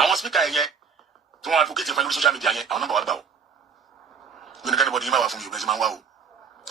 àwọn spíkà yẹn tí wọ́n advocate fún ẹ lórí social media yẹn àwọn nọ́mbà wà gbà ó lónìí kẹ́nìbọ̀dì máa wà fún mi ìbẹ̀rẹ̀ sí máa ń wá o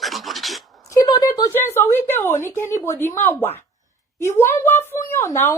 I don't bloody care. kí ló dé tó ṣe ń sọ wípé ò ní kẹ́nìbọ̀dì máa wà ìwọ ń wá fún yàn náà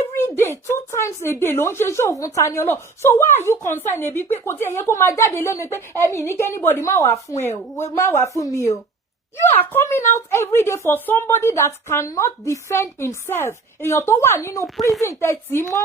every day 2 times a day ló ń ṣe show fún Tani Ọlọ́run so why are you concerned ebi pé kò tí ẹ yẹ kó máa jáde lẹ́nu pé ẹ̀mí ní kẹ́nìbọ̀dì máa wà fún mi o. You are coming out every day for somebody that cannot defend himself. Èèyàn tó wà nínú prison tẹ́tí mọ́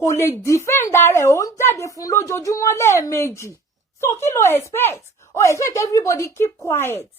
kò lè defend rẹ̀ ó ń jáde fún lójoojúmọ́ lẹ́ẹ̀mejì. So kí lo expect? O expect everybody keep quiet.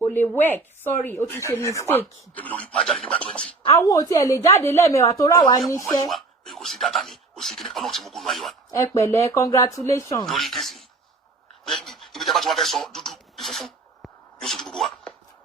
Kò lè work. Sorry, ó ti ṣe mistake. Àwọn ò tiẹ̀ lè jáde lẹ́ẹ̀mẹwàá tó rà wá níṣẹ́. Kò sí data ni, kò sí kíní Ọlọ́run tí mo kún ní ayé wa. Ẹ pẹ̀lẹ́, congratulations. Lórí kéèsì, ibi tí a bá ti wá fẹ́ sọ dúdú di funfun.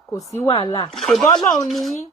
Kò sí wàhálà ṣèbọ́ Ọlọ́run ni yín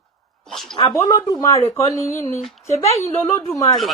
àbólódùmarè kọ́ ni yín ni ṣèbẹ́yìn lolódùmarè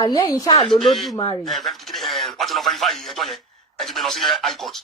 àlẹ́ yìí ṣáà lolódùmarè. wọ́n ti lọ verify ẹjọ́ yẹn ẹ ti gbé lọ sí high court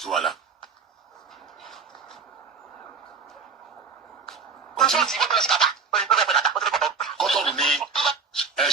sí wàhálà. kọ́tọ̀rù ni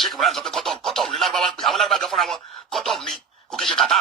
Sheikh Ibrahim sọ pé kọ́tọ̀rù ni lárúbáwá ń pè àwọn lárúbáwá gan fúnra wọn kọ́tọ̀rù ni kò kí ń ṣe kàtà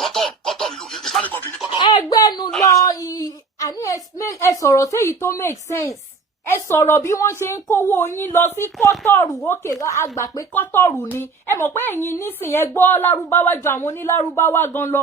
kọ́tọ̀rù ìlú Islamic country ní kọ́tọ̀rù. ẹgbẹ́nu lọ àní ẹ sọ̀rọ̀ séyìí tó make sense ẹ sọ̀rọ̀ bí wọ́n ṣe ń kówó yín lọ sí kọ́tọ̀rù òkè àgbà pé kọ́tọ̀rù ni ẹ mọ̀ pé ẹ̀yin nísìnyí ẹ gbọ́ lárúbáwá ju àwọn onílárúbáwá gan lọ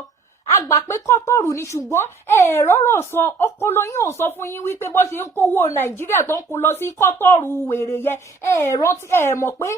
àgbà pé kọ́tọ̀rù ni ṣùgbọ́n ẹ̀rọ̀rọ̀ sọ ọpọlọ yín ò sọ fún yín wípé bó ṣe ń kówó Nàìjíríà tó ń kó lọ sí kọ́tọ̀rù wèrè yẹn ẹ mọ̀ pé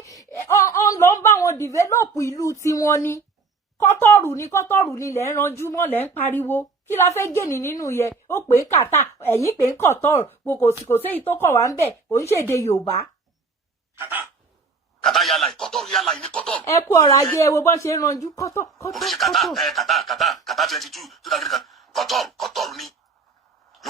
ọ̀n lọ ń bá wọn develop ìlú tiwọn ni kọ́tọ̀rù ni lẹ́ ń ranjú mọ́ lẹ́ ń pariwo kí la fẹ́ gèní nínú yẹ ó pé kàtà ẹ̀yìn pé kọ́tọ̀rù kò séyìí tó kọ̀ wá ń bẹ̀ kò ń ṣèdè Yorùbá. kàtà yàrá kọ́tọ̀rù yàrá ní kọ́tọ̀rù. ẹ kú ọ̀rọ̀ ajé ẹ wo bó ṣe ń ranjú kàtà 22 tó dàgbé kan kọ́tọ̀rù ni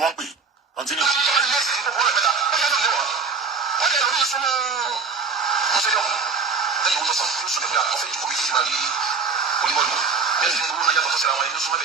wọ́n pè continue.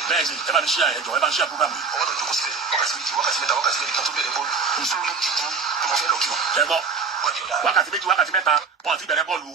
bẹ́ẹ̀ ni ẹ bá mi ṣí àyẹ̀jọ ẹ bá mi ṣí àpúgbàmù yìí. ọwọ́ tó jókòó sílẹ̀ wákàtí méjì wákàtí mẹ́ta wákàtí mẹ́rin kan tó bẹ̀rẹ̀ bọ́ọ̀lù nítorí kìkì tó mọ fẹ́ lọ kí wọn. ẹ gbọ́ wákàtí méjì wákàtí mẹ́ta wọn àti bẹ̀rẹ̀ bọ́ọ̀lù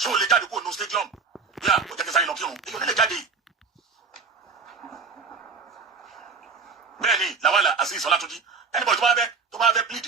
ṣé o lè jáde kó o no stadium yá o jẹ́ kí sáyé lọ kírun èyí ò lè jáde. bẹ́ẹ̀ ni Lawal Azeez Ọlátúnjí anybody tó bá fẹ́ plead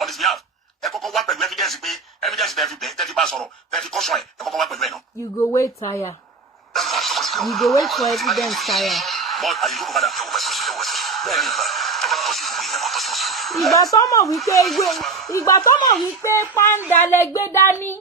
on his behalf ẹ kọ́kọ́ wá pẹ̀lú evidence pé evidence tẹ́ fi bá sọ̀rọ̀ tẹ́ fi caution ẹ kọ́kọ́ wá pẹ̀lú ẹ̀ náà. You go wait tire. You go wait for evidence tire. ìgbà tó mọ̀ wípé pàǹdà lẹ gbé dání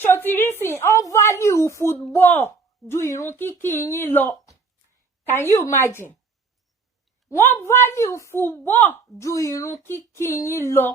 ṣòtìrísìn ó value football ju ìrun kíkí yín lọ. Can you imagine? Wọ́n value football ju ìrun kíkí yín lọ.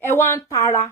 Ẹ wá ń tara.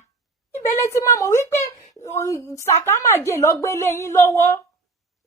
Ibẹ̀lẹ̀ tí máa mọ̀ wípé sàkámàjè lọ gbé lẹ́yìn lọ́wọ́.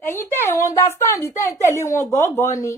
Ẹ̀yin tẹ́ ẹ̀ understand tẹ́ ẹ̀ tẹ̀lé wọn gọ́gọ́ ni.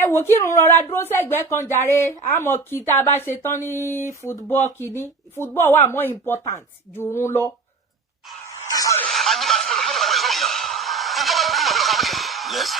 Ẹ wò kírun rọra dúró sẹ́gbẹ̀ẹ́ kan jàre àmọ́ kí tá a bá ṣe tán ní football kìíní football wà more important ju run lọ. Yes.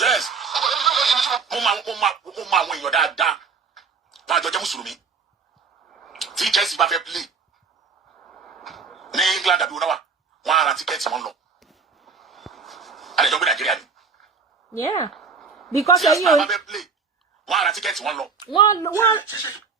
Yes. Mo máa àwọn èèyàn dáadáa láàjọ jẹ́ mùsùlùmí tí Chelsea bá fẹ́ play ní England àbí wọ́n á ra tíkẹ́ẹ̀tì wọn lọ. Àlejò gbé Nàìjíríà ni. Yeah, because Chelsea bá fẹ́ play wọ́n á ra tíkẹ́ẹ̀tì wọn lọ.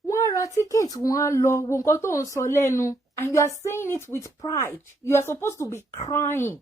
Wọ́n ra tíkẹ́ẹ̀tì wọn á lọ wo nǹkan tó ń sọ lẹ́nu and you are saying it with pride. You are supposed to be crying.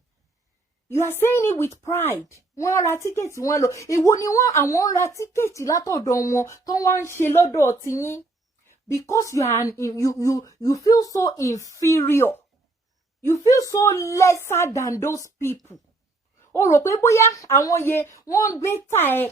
You are saying it with pride. Wọ́n ra tíkẹ́ẹ̀tì wọn lọ. Èwo ni àwọn ra tíkẹ́ẹ̀tì látọ̀dọ̀ wọn tó wá ń ṣe lọ́dọ̀ tiyín. Because you feel so inferior. You feel so lesser than those people. Ó rò pé bóyá àwọn yẹn wọ́n gbé ta ẹ.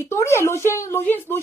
Ìtorí ẹ̀ ló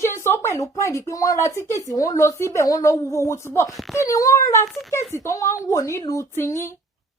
ṣe ń sọ pẹ̀lú pride pé wọ́n ra tíkẹ́ẹ̀tì wọ́n lọ síbẹ̀ wọ́n lọ wo túbọ̀. Kí ni wọ́n ra tíkẹ́ẹ̀tì tó wá ń wò nílùú tiyín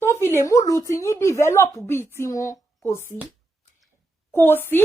tó fi lè múlùú tiyín develop bíi tiwọn kò sí.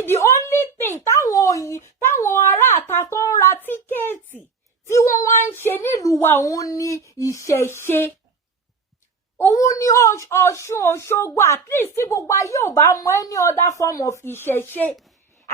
The only thing táwọn aráàta tó ń ra tíkẹ́ẹ̀tì tí wọ́n wá ń ṣe nílùú wa òun ni ìṣẹ̀ṣe. Òun ni Ọ̀ṣun Òṣogbo at least tí gbogbo ayé ò bá mọ any other form of ìṣẹ̀ṣe.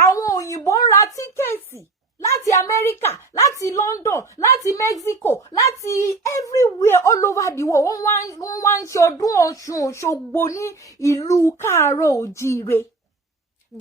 Àwọn òyìnbó ń ra tíkẹ́ẹ̀tì láti America, láti London, láti Mexico, láti everywhere all over the world. Wọ́n wá ń ṣe ọdún Ọ̀ṣun Òṣogbo ní ìlú Káàárọ̀ Òjíire.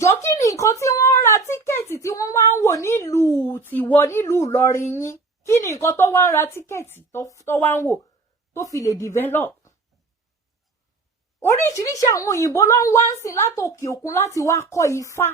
Jọ kí ni nǹkan tí wọ́n ń ra tíkẹ́ẹ̀tì tí wọ́n wá ń wò nílùú tiwọ nílùú Ìlọrin yín? Kí ni nǹkan tó wá ń ra tíkẹ́ẹ̀tì tó wá ń wò tó fi lè develop? Oríṣiríṣi àwọn òyìnbó ló ń wá ń sìn látòkè òkun láti wá kọ́ ifá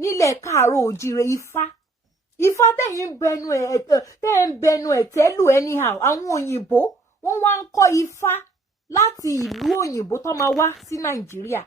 nílẹ̀ Káàárọ̀ Òjíire. Ifá tẹ̀yìn ń bẹnu ẹ̀ tẹ́lù anyhow. Àwọn òyìnbó wọ́n wá ń kọ́ ifá láti ìlú òyìnbó tó máa wá sí Nàìjíríà.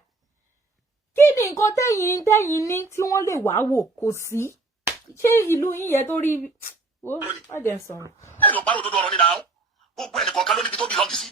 Kí ni nǹkan tẹ̀yìn ní tí wọ́n lè wá wò? Kò sí. Ṣé ìlú yín yẹn tó rí wo má jẹ́ sọ̀rọ̀. Ẹ lọ parọ́ tó dọ̀rọ̀ nínú àwọn gbogbo ẹnìkan kan ló níbi tó bí lọ́ọ̀gì sí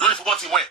lórí fúbọ́ tì wọ́n ẹ̀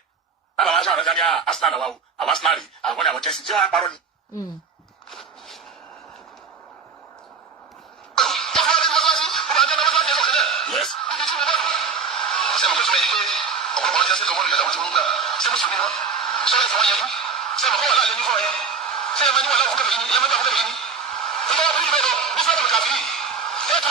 bàbá wa ṣàròjà Tanzania Arsenal àwa o àwa Arsenal rí àwọn àwọn Chelsea tí wọ́n á parọ́ ni. Yes.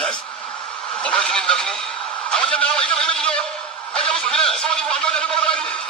Yes.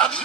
Abi.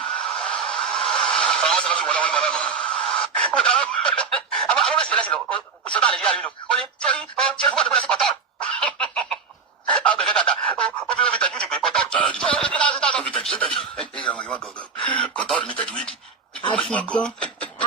Àtìgbọ́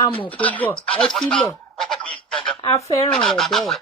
amọ̀ tó gọ̀ ẹ sílẹ̀ a fẹ́ràn rẹ̀ bẹ́ẹ̀.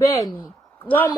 Bẹ́ẹ̀ni wọ́n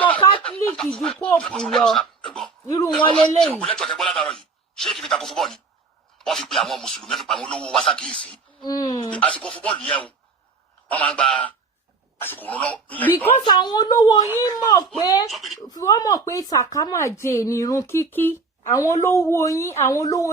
mọ kátólíìkì ju póòpù lọ irú wọn lélẹ́yìn. ṣé kìí fi tako fúbọ̀ ni wọ́n fi pe àwọn mùsùlùmí fi pa àwọn olówó wa sákìyèsí àsìkò fúbọ̀ nìyẹn o wọ́n máa ń gba àsìkò òun lọ. because àwọn olówó yín mọ̀ pé sàkámàjẹ nìrun kíkí àwọn olówó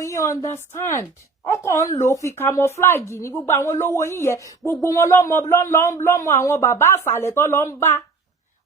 yín understand ọkàn ń lò fi camouflage ní gbogbo àwọn olówó yín yẹ gbogbo wọn lọ́mọ àwọn bàbá àsàlẹ̀ tó lọ ń bá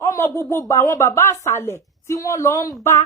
ọmọ gbogbo àwọn bàbá àsàlẹ̀ tí wọ́n lọ ń bá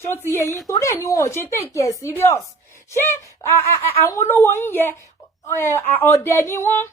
ṣó ti yẹ yín torí ẹ̀ ni wọn ò ṣe take it serious ṣé àwọn olówó yín yẹ ọ̀dẹ̀ ni wọ́n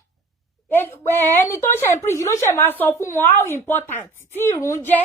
ẹni tó ṣe ń preach ló ṣe máa sọ fún wọn how important tí ìrun jẹ́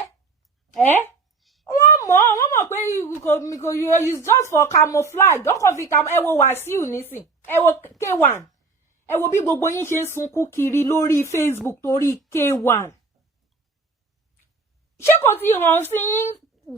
wọ́n mọ̀ pé it's just for camouflage ọkọ̀ fi ẹ wo Wàsíù nísìn ẹ wo K1 ẹ wo bí gbogbo yín ṣe ń sunkún kiri lórí Facebook torí K1 ṣé kò ti hàn sí yín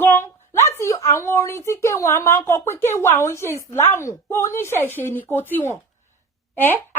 gan láti àwọn orin tí K1 máa ń kọ pé K1 ń ṣe ìsìláàmù pé oníṣẹ̀ṣe ni kò tí wọn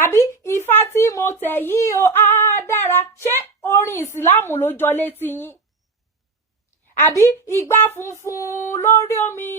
àbí ifá tí mo tẹ̀ yìí o á dára ṣé orin ìsìláàmù ló jọ létí yín àbí igbá funfun lórí omi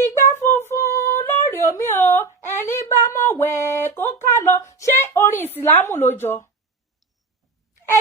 igbá funfun lórí omi o ẹni bá mọ̀ wẹ̀ kó ká lọ ṣé orin ìsìláàmù ló jọ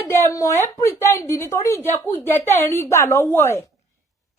dẹ̀ mọ̀ pretend nítorí ìjẹkújẹ tẹ́ ń rí gbà lọ́wọ́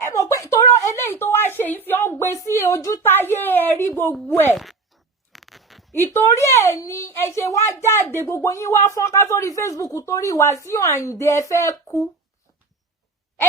ẹ mọ̀ pé tọ́rọ eléyìí tó wá ṣe ìfi ọ́n gbé sí ojú táyé ẹ rí gbogbo ẹ̀ ìtorí ẹ̀ ni ẹ ṣe wá jáde gbogbo yín wá fọ́nká sórí Facebook torí Wàsíù Àyìndé ẹ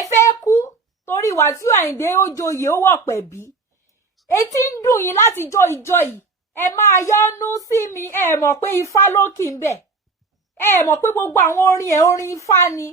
fẹ́ kú torí Wàsíù Àyìndé ó joyè ó wọ̀ pẹ̀bí etí ń dùn yín láti jọ ìjọ yìí ẹ máa yọ́nú sí mi ẹ mọ̀ pé ifá ló kì í bẹ̀ ẹ mọ̀ pé gbogbo àwọn orin ifá ni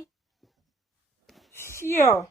sure.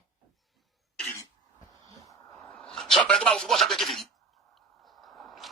ṣọpẹ́ tó bá wọ fúbọ̀ ṣọpẹ́ kéfì ni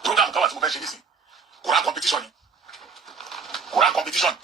program kan wà tí mo fẹ́ ṣe nísìn Quran competition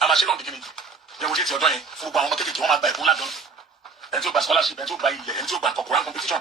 a máa ṣe lọ́ọ̀dì kìíní yẹ wo ṣe ti ọjọ́ yẹn fún gbogbo àwọn ọmọ kékeré wọ́n máa gba ẹ̀kún ládùn ẹni tí ó gba scholarship ẹni tí ó gba ilẹ̀ ẹni tí ó gba Quran competition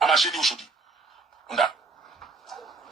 a máa ṣe ní Òṣòdì ǹda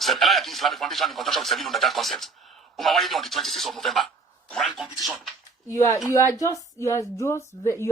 Elayaki Islamic Foundation in conjunction with Seven that concept ó máa wáyé ní on the 26th of November Quran competition. You are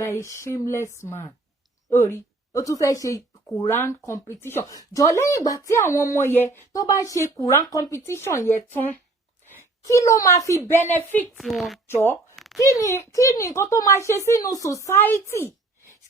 a shameless man. Ori ó tún fẹ́ ṣe Quran competition jọ lẹ́yìn ìgbà tí àwọn ọmọ yẹn tó bá ṣe Quran competition yẹn tán kí ló máa fi benefit wọn jọ kí ni nǹkan tó máa ṣe sínú society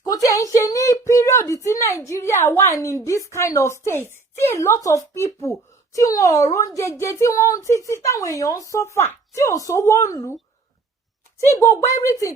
kò tí ẹ ń ṣe ní period tí Nàìjíríà wà in this kind of state tí a lot of people tí wọn ò róúnjẹjẹ tí wọ́n títí táwọn èèyàn ń suffer tí ò sówó ìlú tí gbogbo everything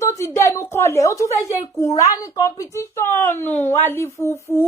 tó ti dẹnu kọlẹ̀ ó tún fẹ́ ṣe Quran competition alifufu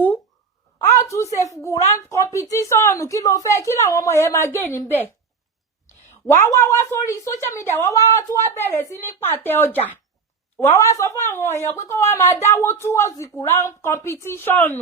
ó tún ṣe Quran competition kí ló fẹ́ kí làwọn ọmọ yẹn máa gé níbẹ̀ wá sórí social media wá tún wá bẹ̀rẹ̀ sí ní pàtẹ ọjà wá sọ fún àwọn èèyàn pé kó wá máa dáwó towards Quran competition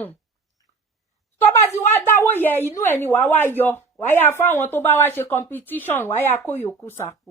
tó bá ti wá dáwó yẹ inú ẹ̀ ni wá yọ wáyà fáwọn tó bá wá ṣe competition wáyà kó yòókù sàpò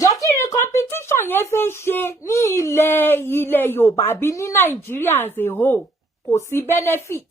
jọ kí ni competition yẹn fẹ́ ṣe ní ilẹ̀ Yorùbá bí ní Nàìjíríà as a whole kò sí benefit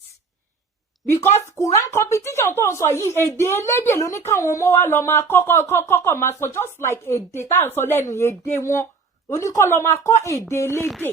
because Quran competition tó ń sọ yìí èdè elédè ló ní káwọn ọmọ wa lọ máa kọ́kọ́ máa sọ just like èdè tá à ń sọ lẹ́nu èdè wọn oníkọ́ lọ máa kọ́ èdè elédè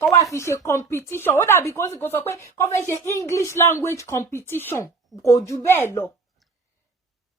kó wá fi ṣe competition ó dàbí kó sì kó sọ pé kó fẹ́ ṣe English language competition kò jù bẹ́ẹ̀ lọ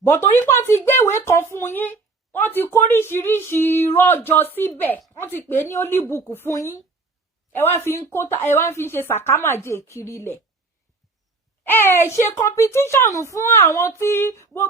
bọ̀ torí pé wọ́n ti gbé ìwé kan fún yín wọ́n ti kóríṣiríṣi irọ́ jọ síbẹ̀ wọ́n ti pè ní holy book fún yín ẹ wá fi ń ṣe sàkámàjẹ kiri ilẹ̀ ṣe competition fún àwọn tí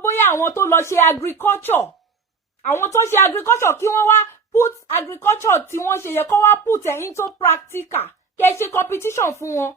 bóyá àwọn tó lọ ṣe agriculture àwọn tó ṣe agriculture kí wọ́n wá put agriculture tí wọ́n ṣe yẹ kó wá put into practical kẹ́ ṣe competition fún wọn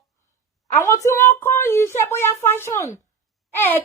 àwọn tí wọ́n kọ́ iṣẹ́ bóyá fashion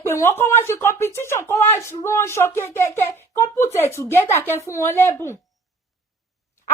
pè wọ́n kó wá ṣe competition kó wá ránṣọ kẹ́kẹ́kẹ́ kó put it together kẹ́ fún wọn lẹ́bùn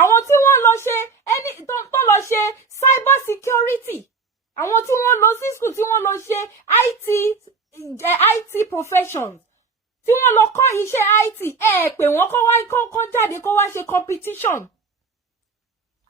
àwọn tí wọ́n lọ ṣe tó lọ ṣe cyber security àwọn tí wọ́n lọ sí school tí wọ́n lọ ṣe IT professions tí wọ́n lọ kọ́ iṣẹ́ IT pè wọ́n kó jáde kó wá ṣe competition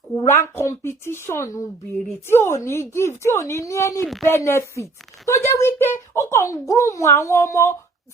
Quran competition béèrè tí ò ní give tí ò ní any benefit tó jẹ́ wípé ó kàn groom àwọn ọmọ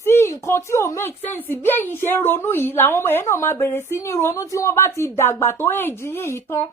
sí nǹkan tí ò make sense bí ẹ̀yin ṣe ń ronú yìí làwọn ọmọ yẹn náà máa bẹ̀rẹ̀ sí ní ronú tí wọ́n bá ti dàgbà tó èjì yìí tán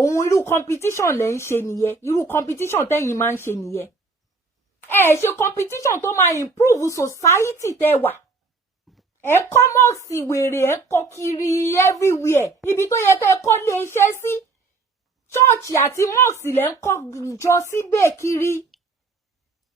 ohun irú competition lẹ ń ṣe nìyẹn irú competition tẹ́yin máa ń ṣe nìyẹn ṣe competition tó máa improve society tẹ́ wà kọ́ mọ́ọ̀sì wèrè kọ́ kiri everywhere ibi tó yẹ kẹ́ kọ́ lé iṣẹ́ sí church àti mọ́ọ̀sì lẹ́ ń kọ́ jọ síbẹ̀ kiri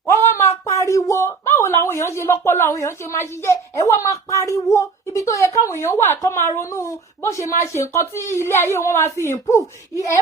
wọ́n máa pariwo báwo làwọn èèyàn ṣe lọ́pọlọ àwọn èèyàn ṣe máa ṣiṣẹ́ wọ́n máa pariwo ibi tó yẹ káwọn èèyàn wà kọ́ máa ronú bó ṣe máa ṣe nǹkan tí ilé ayé wọn máa fi improve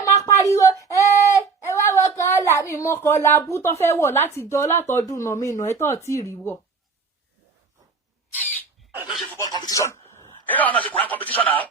máa pariwo wá wọ́kàn làmì mọ́kàn labú tó fẹ́ wọ̀ láti jọ látọdún nà mí nà tó tí ì rí wọ̀. Ṣe football competition. Not a Quran competition now.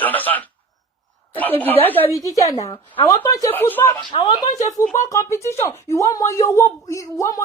You understand? That's a teacher now. Àwọn tó ń ṣe football competition. Ìwọ mọ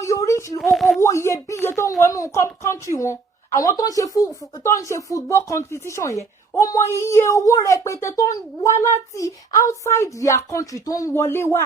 iye oríṣi owó iyebíye tó ń wọnú country wọn. Àwọn tó ń ṣe football competition yẹn. Ó mọ iye owó rẹpẹtẹ tó ń wá láti outside their country tó ń wọlé wá.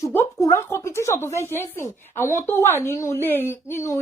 Ṣùgbọ́n Quran competition tó fẹ́ ṣe ń sìn àwọn tó wà nínú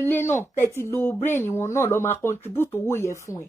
ilé náà tẹ́tí lo brain wọn náà lọ máa contribute owó yẹn fún ẹ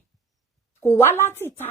kò wá láti ta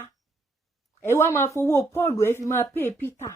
wá máa fowó Paul fi máa pay Peter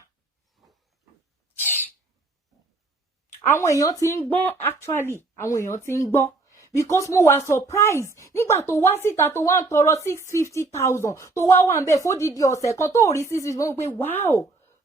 àwọn èèyàn ti ń gbọ́n actually àwọn èèyàn ti ń gbọ́n because mo wà surprise nígbà tó wá síta tó wá ń tọrọ 650,000 tó wà ń bẹ̀ fódìdí ọ̀sẹ̀ kan tó rí 650 mo pé wow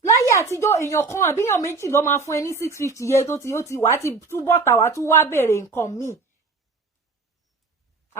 láyé àtijọ́ èèyàn kan àbíyàn méjì ló máa fún ẹ ní 650 yẹ tó ti wá ti túbọ̀ tàwa tún wá bèrè nǹkan míì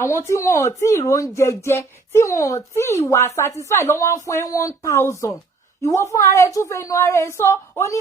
àwọn tí wọn ò tí ì róúnjẹ jẹ tí wọn ò tí ì wà satisfied ló wọ́n fún ẹ 1,000 ìwọ fún ara ẹ tún fẹ́ nu ara ẹ sọ ó ní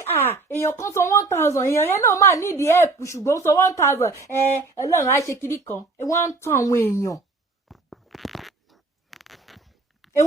èèyàn kan sọ 1,000 èèyàn yẹn náà máa nídìí help ṣùgbọ́n sọ 1,000 Ọlọ́run á ṣe kiri kan wọ́n ń tàn àwọn èèyàn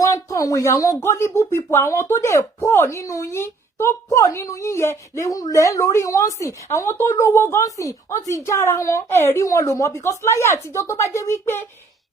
wọ́n ń tàn àwọn èèyàn àwọn gullible people àwọn tó dẹ̀ pọ̀ nínú yín yẹn lẹ́ lórí wọn sìn àwọn tó lówó gan sìn wọ́n ti jára wọn rí wọn lò mọ́ because láyé àtijọ́ tó bá jẹ́ wípé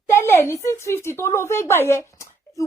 tẹ́lẹ̀ ní 650 tó ló fẹ́ gbà yẹ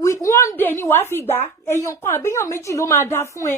with one day ni wàá fi gbà èèyàn kan àbíyàn méjì ló máa dá fún ẹ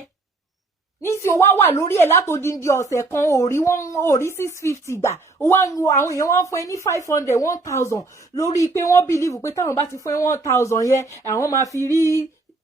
nísì ó wà lórí ẹ̀ látòdìndí ọ̀sẹ̀ kan ò rí 650 gbà àwọn èèyàn wọ́n fún ẹ ní 500 1,000 lórí pé wọ́n believe pé táwọn bá ti fún ẹ 1,000 yẹn àwọn máa fi rí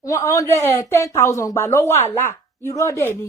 10,000 gbà lọ́wọ́ àlá irọ́ dẹ̀ ni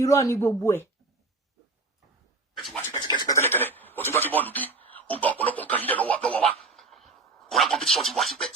irọ́ ni gbogbo ẹ̀. Tẹ́lẹ̀ òtún tí bọ́ọ̀lù dé ó gba ọ̀pọ̀lọpọ̀ nǹkan ilé lọ́wọ́ wa Quran competition ti wà tipẹ́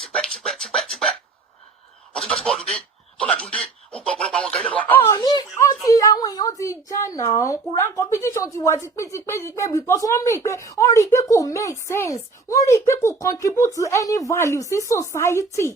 òtún tí bọ́ọ̀lù dé tọ́làjú dé ó gba ọ̀pọ̀lọpọ̀ àwọn nǹkan ilé lọ́wọ́. Àwọn èèyàn ti já náà Quran competition ti wà tipẹ́ because wọ́n mí pé wọ́n rí i pé kò make sense wọ́n rí i pé kò contribute to any value sí society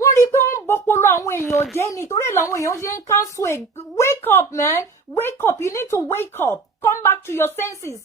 wọ́n rí i pé wọ́n bọ́pọ̀lọ àwọn èèyàn jẹ́ nítorí làwọn èèyàn ṣe ń cancel wake up man wake up you need to wake up come back to your senses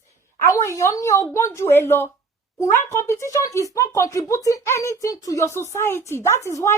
àwọn èèyàn ní ọgbọ́n jù ẹ lọ Quran competition is not contributing anything to your society that is why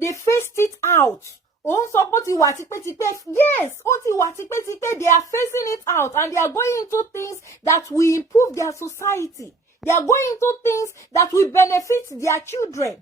they faced it out òun sọ pé ó ti wà tipẹ́tipẹ́ yes ó ti wà tipẹ́tipẹ́ they are facing it out and they are going into things that will improve their society they are going into things that will benefit their children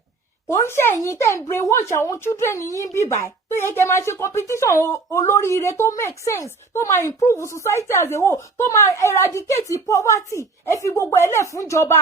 kò ń ṣe ẹ̀yin tẹ́ ń brainwash àwọn children yín bí báyìí tó yẹ kẹ́ máa ṣe competition olóríire tó make sense tó máa improve society as a whole tó máa eradicate poverty ẹ fi gbogbo ẹlẹ́ fún ìjọba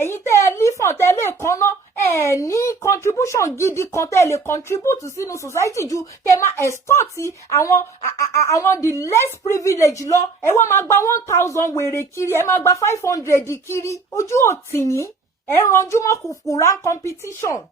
ẹ̀yin tẹ́ ẹ lífọ̀n tẹ́ lè kanná ẹ ní contribution gidi kan tẹ́ lè contribute sínú society ju kẹ́ máa extort àwọn the less privilege lọ ẹ wá máa gba 1,000 wèrè kiri ẹ máa gba 500 kiri ojú òtì yín ẹ ranjú mọ́ kùkùrán competition.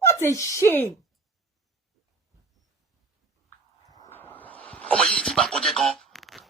What a shame. Ọmọ yìí ti bá nǹkan jẹ́ gan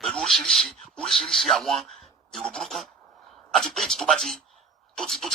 pẹ̀lú oríṣiríṣi àwọn èrò burúkú àti péjì tó bá ti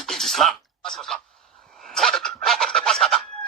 péjì Islam. Wọ́n kọ́ fẹ́ bọ́sì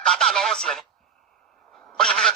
kàtà lọ́wọ́ sí ẹni. Ó yẹ $1 million.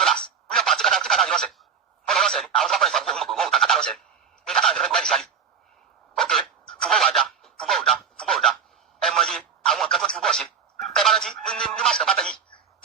Ó yẹ pàtí kàtà yọ ọ̀sẹ̀. Wọ́n lọ́wọ́ sẹ̀ ni àwọn tó bá pẹ́ ìfàgbọ́ òun gbogbo kàtà lọ́sẹ̀ ní kàtà ìfẹ́ gbáyìí sálí. Ok, fúbọ̀ wà dá, fúbọ̀ ò dá. Ẹ mọ iye àwọn nǹkan tó ti fúbọ̀ ṣe. Tẹ́ bá rántí ní máṣe bàtà yìí.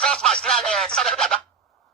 First match tí Sáúdí Arábíà gbá.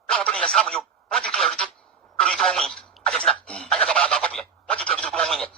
Láwọn tó ní Islam ni o, wọ́n ti kílẹ̀ olùdé lórí tí wọ́n mú yìí. Argentina, ayé àgbà àgbà kọ́pù yẹn, wọ́n ti kílẹ̀ olùdé wọ́n mú yẹn.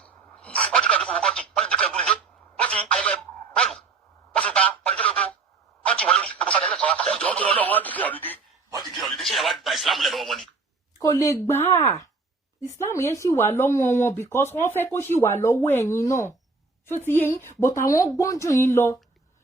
Wọ́n ti kílẹ̀ olùdé fún kọ́ńtì, wọ́n ti kílẹ̀ olùdé, wọ́n fi ayẹyẹ bọ́ọ̀lù, wọ́n fi gba ọdún tó kọ́ńtì wọn lórí gbogbo Sáúdí Arábíà. Ọjọ́ tó lọ́wọ́ wọ́n ti kílẹ̀ olùdé ṣé ìyàwó gba Islam lẹ̀ lọ́wọ́ wọn ni. Kò lè gbà á. Islam yẹn sì wà lọ́wọ́ wọn because wọ́n fẹ́ kó sì wà lọ́wọ́ ẹ̀yin náà. Ṣó ti yé yín but àwọn gbọ́n jù yín lọ.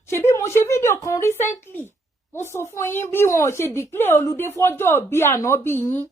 Ṣebí mo ṣe fídíò kan recently. Mo sọ fún yín bí wọn ṣe declare olùdé fọ́jọ́ bí ànábì yín.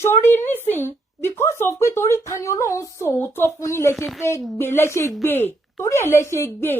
Ṣorí nísìn because of pé torí Tani Olohun sọ òótọ́ fún yín lẹ ṣe fẹ́ gbé lẹ ṣe gbé torí ẹ̀ lẹ ṣe gbé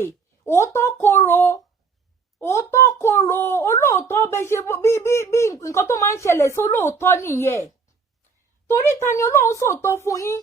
òótọ́ koro olóòótọ́ bẹ ṣe bí nǹkan tó máa ń ṣẹlẹ̀ sí olóòótọ́ nìyẹn. Torí Tani Olohun sọ òótọ́ fún yín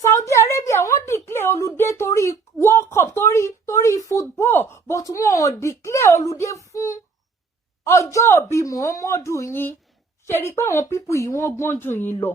Saudi Arabia wọ́n declare olùdé torí World Cup torí football but wọ́n declare olùdé fún ọjọ́ bí Muhammadu yín. Ṣé rí pé àwọn people yìí wọ́n gbọ́n jù yín lọ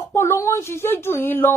ọpọlọ wọn ń ṣiṣẹ́ jù yín lọ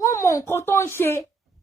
wọ́n mọ nǹkan tó ń ṣe.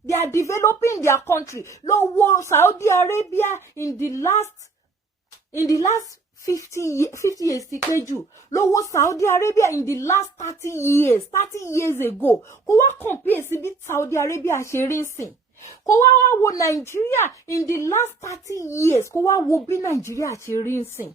They are developing their country. Lọ wo Saudi Arabia in the last 50 years ti pé jù. Lọ wo Saudi Arabia in the last 30 years ago. Kó wá compare sí bí Saudi Arabia ṣe rí nsìn. Kó wá wo Nigeria in the last 30 years. Kó wá wo bí Nigeria ṣe rí nsìn.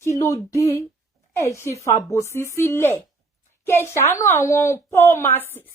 Kí ló dé ẹ ṣe fàbòsí sílẹ̀ kẹ́ ṣàánú àwọn poor masses.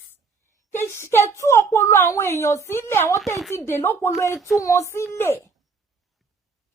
Kẹ́ tú ọpọlọ àwọn èèyàn sílẹ̀ àwọn tẹ́ ti dè lọ́pọlọ ẹ tú wọn sílẹ̀.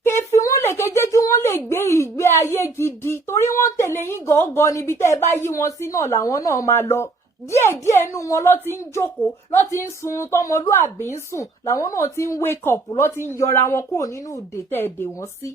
Kẹ́ fi wọ́n lè kẹ́ kí wọ́n lè gbé ìgbé ayé gidi torí wọ́n tẹ̀lé yín gọ̀ọ̀gọ̀ níbi tẹ́ ẹ bá yí wọn sí náà làwọn náà máa lọ. Díẹ̀díẹ̀ nú wọn ló ti ń jókòó ló ti ń sun tọmọlúàbí ń sùn làwọn náà ti ń wake up ló ti ń yọra wọn kúrò nínú ìdè tẹ́ ẹ dè wọ́n sí.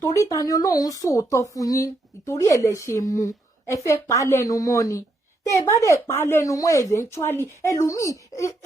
Torí Tani Olohun sòótọ́ fún yín ìtorí ẹ̀ lẹ ṣe mú ẹ fẹ́ pa lẹ́nu mọ́ ni. Tẹ́ ẹ bá dẹ̀ pa lẹ́nu mọ́ eventually ẹlòmíì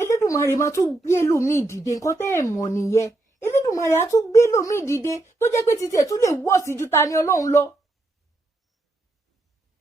Elédùmarè máa tún gbé ẹlòmíì dìde nǹkan tẹ́ ẹ mọ̀ nìyẹn. Elédùmarè á tún gbé ẹlòmíì dìde tó jẹ́ pé títí ẹ̀ tún lè wọ́ sí ju Tani Olohun lọ.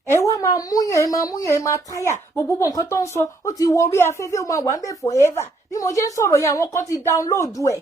Ẹ wá máa múyàn ẹ máa táyà gbogbo nǹkan tó ń sọ ó ti wọ orí afẹ́fẹ́ ó máa wà ń bẹ̀ forever. Bí mo ṣe ń sọ̀rọ̀ yẹn àwọn kan ti download ẹ̀.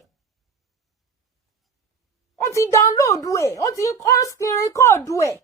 Wọ́n ti download ẹ̀ wọ́n ti screen record ẹ̀.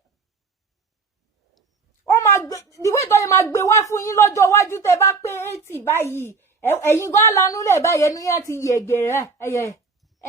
Wọ́n máa gbé ìwé ìtọ́jú máa gbé wá fún yín lọ́jọ́ iwájú tẹ́ bá pé 80 báyìí ẹ̀yin gan lanú lẹ̀ báyìí ẹnu yẹn ti yẹ̀gẹ̀rẹ̀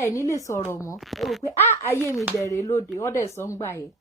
ẹ̀ ní lè sọ̀rọ̀ mọ́ ẹ wò pé ayé mi bẹ̀rẹ̀ lóde wọ́n dẹ̀ sọ ń gbà yẹn.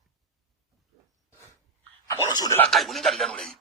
Àbọ̀rọ̀ tí ò ní láka ìwé níjàdí lẹ́nu rẹ̀ yìí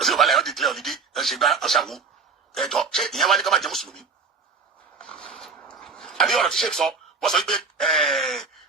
òsì òbálẹ̀ ọ̀ dìklẹ̀ òdìdí ẹ̀ ṣe gbá ọ̀ṣàwò ẹ̀jọ̀ ṣé ìyẹn wá ní ká má jẹ́ mùsùlùmí. Àbí ọ̀rọ̀ tí ṣe sọ wọ́n sọ wípé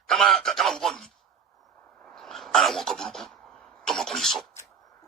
ká má wú bọ́ọ̀lù ni ara wọn kọ burúkú tọmọkùnrin sọ.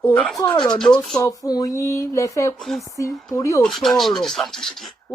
Òótọ́ ọ̀rọ̀ ló sọ fún yín lẹ fẹ́ kú sí torí òótọ́ ọ̀rọ̀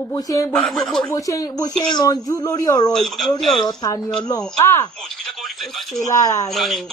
bó ṣe ń ranjú lórí ọ̀rọ̀ Tani Olohun ó ṣe lára rẹ̀.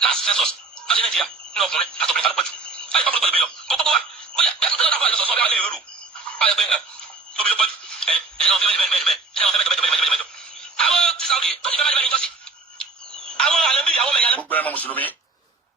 Last census, láti Nàìjíríà nínú ọkùnrin àtọkùnrin kan pọ̀jù àyè pápá pẹ̀lú bẹ́ẹ̀ lọ gbogbo wa bóyá bí akẹ́kọ̀ọ́ náà wà lọ́sọ̀ọ́sọ́ bí alẹ́ ìrú báyọ̀ pé tóbi ló pọ̀jù ẹ̀jẹ̀ wọn fẹ́ bẹ́ẹ̀ àwọn tí Saudi tó ti fẹ́ bẹ́ẹ̀ jọ́sí àwọn àlẹ́mí ìyàwó mẹ́yà. Gbogbo ẹ̀mọ mùsùlùmí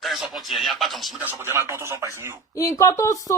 tẹ́yìn sọ́pọ̀ tiẹ̀ yẹn apá kan mùsùlùmí tẹ́yìn sọ́pọ̀ tiẹ̀ máa gbọ́n tó sọ́pọ̀ ìsìn yìí o. Nǹkan tó so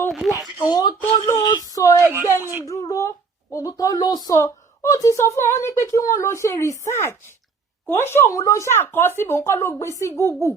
òótọ́ ló sọ ẹgbẹ́ ni dúró òótọ́ ló sọ ó ti sọ fún wọn ní pé kí wọ́n lọ ṣe research kò ń ṣòun ló ṣàkọsíbò nǹkan ló gbé sí Google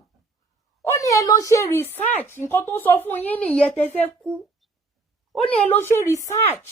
ó ní ẹ lọ ṣe research nǹkan tó sọ fún yín nìyẹn tẹ́ fẹ́ kú ó ní ẹ lọ ṣe research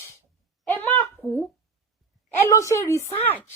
ẹ má kú ẹ lọ ṣe research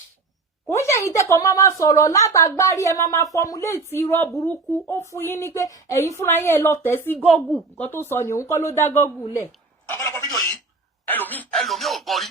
kò kò ń ṣe yín tẹ́kọ̀ọ́ máa sọ̀rọ̀ látàgbárí ẹ máa formulate irọ́ burúkú ó fún yín ní pé ẹ̀yin fúnra yín ẹ lọ tẹ̀ sí Google nǹkan tó sọ ni òun kọ́ ló dá Google lẹ̀. ọ̀pọ̀lọpọ̀ fídíò yìí ẹlòmíì ò gbọ́ rí.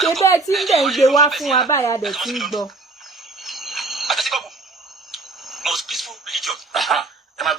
ṣé bẹ́ẹ̀ tí ń dẹ̀ ń gbé wá fún wa báyà dẹ̀ tí ń gbọ́. ẹ máa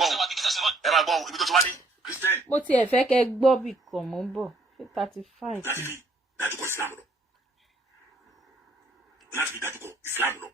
gbọ́ ibi tó ti wá ní Christian. mo tiẹ̀ fẹ́ kẹ́ gbọ́ bì kàn mọ́ bọ̀ 35. láti fi dájú kọ Islam lọ. láti fi dájú kọ Islam lọ.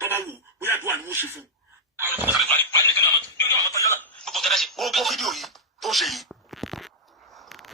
tọ́ba wù bóyá àdúrà ni wọ́n ṣe fún. ó gbọ́ fídíò yìí tó ṣe yìí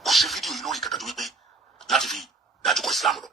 kò ṣe fídíò yìí lórí kankan tó wípé láti fi dájú kọ Islam lọ.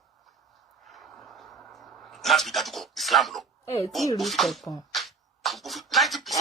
láti fi dájú kọ Islam lọ. ẹ tí ì rí kankan.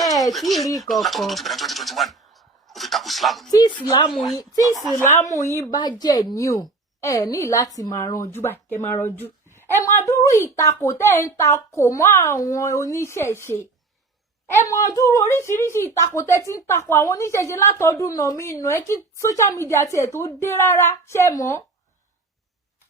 ẹ tí ì rí kankan. tí ìsìlámù yín bá jẹ́ ní o ẹ ní láti máa ranjú bá kẹ́ máa ranjú. ẹ máa dúró ìtakò tẹ́ ẹ ń takò mọ́ àwọn oníṣẹ̀ṣe. ẹ máa dúró oríṣiríṣi ìtakò tẹ́ ti ń takò àwọn oníṣẹ̀ṣe látọdún náà mí nù ẹ kí social media tiẹ̀ tó dé rárá ṣe mọ́.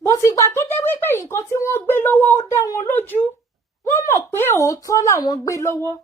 bó ti gbà tó jẹ́ wípé nǹkan tí wọ́n gbé lọ́wọ́ ó dá wọn lójú. wọ́n mọ̀ pé òótọ́ làwọn gbé lọ́wọ́.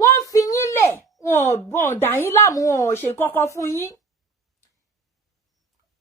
wọ́n fi yín lẹ̀ wọ́n dà yín láàmú wọn ò ṣe kọ́kọ́ fún yín.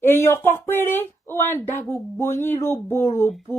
èèyàn kan péré ó wá ń da gbogbo yín róboròbo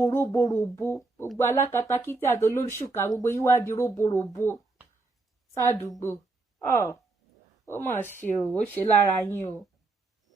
gbogbo alákatakítí àti olóṣùkà gbogbo yín wá di róboròbo sádùúgbò. ó mà ṣe ó ṣe lára yín o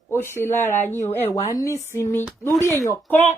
ó ṣe lára yín o ẹ wá ní ìsinmi lórí èèyàn kan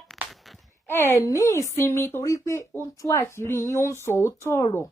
ẹ ní ìsinmi torí pé ó ń tú àṣírí yín ó ń sọ òótọ́ ọ̀rọ̀.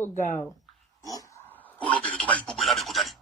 ó ga ọ. ó lóbìnrin tó báyìí gbogbo ẹ̀ lábẹ́ kó jáde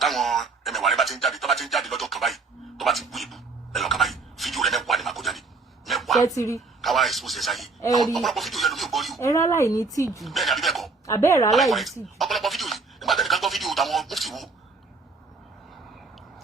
táwọn ẹmẹ̀wà rẹ bá ti ń jáde tó bá ti ń jáde lọ́jọ́ kan báyìí tó bá ti gbé ìbú ẹ̀yọ̀ kan báyìí fídíò rẹ mẹ́wàá ni màá kó jáde mẹ́wàá káwá expose ẹ̀ sáyé ọ̀pọ̀lọpọ̀ fídíò yẹn ló ní ògbọ́ rí o. ẹ̀rọ aláìní tìjú. bẹ́ẹ̀ ni àbí bẹ́ẹ̀ kọ́. àbẹ́ ẹ̀rọ aláìní tìjú. ọ̀pọ̀lọpọ̀ fídíò yìí nígbà tẹ́nìkan gbọ́ fídíò táwọn mufti wo.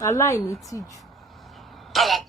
aláìní tìjú. táwọn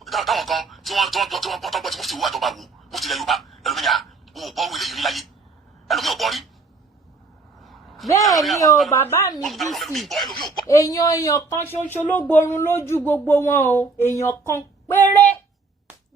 kan tí wọ́n tọ́gbọ́ tí mufti wo àtọ́ba wo mufti ilẹ̀ Yorùbá ẹlòmíyà ò gbọ́ wọlé yìí láyé ẹlòmíyà ò gbọ́ rí. bẹ́ẹ̀ ni o bàbá mi bísí èèyàn kan ṣoṣo ló gborun lójú gbogbo wọn o èèyàn kan péré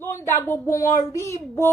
ló ń da gbogbo wọn ríbo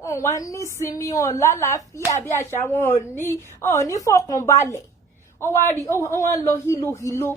wọn wá nísinmi wọn lálàáfíà bí àṣà wọn ò ní fọkànbalẹ̀ wọn wá rí wọn wá lọ hílóhíló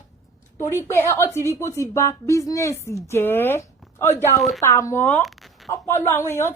torí pé ó ti rí pé ó ti bà bísínẹ́sì jẹ́ ọjà ò tà mọ́ ọpọlọ àwọn èèyàn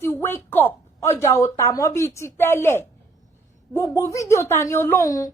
ti wake up ọjà ò tà mọ́ bíi ti tẹ́lẹ̀. gbogbo fídíò Tani Olohun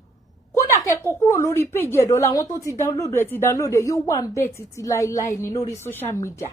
kódà kẹ́kọ̀ọ́ kúrò lórí péjì ẹ̀dọ́ làwọn tó ti download ẹ̀ yóò wà ń bẹ̀ títí láíláí ní lórí social media.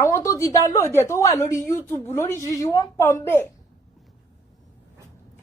àwọn tó ti download ẹ̀ tó wà lórí YouTube lóríṣiríṣi wọ́n pọ̀ ń bẹ̀.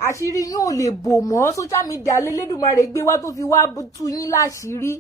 àṣírí yín ò lè bò mọ́ social media lélẹ́dùmarè gbé wá tó fi wá tú yín láṣìírí.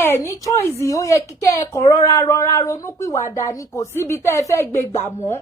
ẹ ní choice ó yẹ kíkẹ́ ẹ kàn rọra ronúpìwàdà ni kò síbi tẹ́ ẹ fẹ́ gbé gbà mọ́.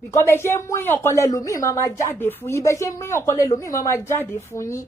Because bẹ́ ṣe mú èèyàn kan lẹ́lòmíì máa jáde fún yín bẹ́ ṣe mú èèyàn kan lẹ́lòmíì máa jáde fún yín.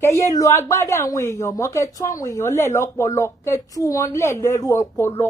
kẹ́yẹ́ lo agbára àwọn èèyàn mọ́ kẹ́ tú àwọn èèyàn lẹ̀ lọ́pọlọ kẹ́ tú wọn lẹ̀ lẹ́rú ọpọlọ.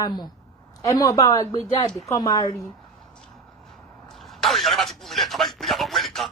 àmọ́ ẹ mọ̀ bá wa gbé jáde kọ́ máa rí i. táwọn èèyàn rẹ bá ti bú mi lẹ́ẹ̀kan báyìí pé àbọ̀ bú ẹnìkan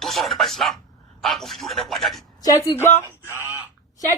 tó sọ̀rọ̀ nípa Islam á kó fídíò rẹ mẹ́wàá jáde. ṣé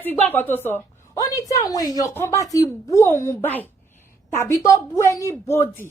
ti gbọ́ nǹkan tó sọ ó ní tí àwọn èèyàn kan bá ti bú òun báyìí tàbí tó bú anybody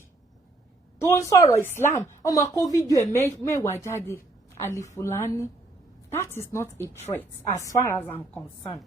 tó ń sọ̀rọ̀ Islam ó máa kó fídíò ẹ̀ mẹ́wàá jáde. Alfulani, that is not a threat as far as I'm concerned.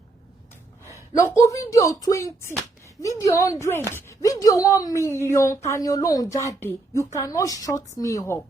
lọ kó fídíò 20 fídíò 100 fídíò 1 million Tani Olohun jáde. You cannot shut me up.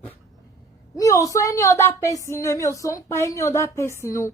Mi ò sọ any other person no mi ò sọ ń pa any other person no.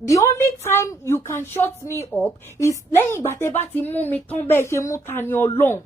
The only time you can shut me up is lẹ́yìn ìgbà tẹ́ bá ti mú mi tán bẹ́ẹ̀ ṣe mú Tani Olohun.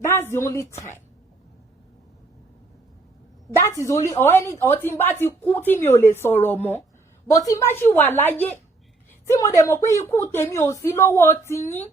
That's the only time. That is only or tí n bá ti kú tí mi ò lè sọ̀rọ̀ mọ́. But tí n bá ṣì wà láyé tí mo dẹ̀ mọ̀ pé ikú tèmi ò sí lọ́wọ́ tiyín.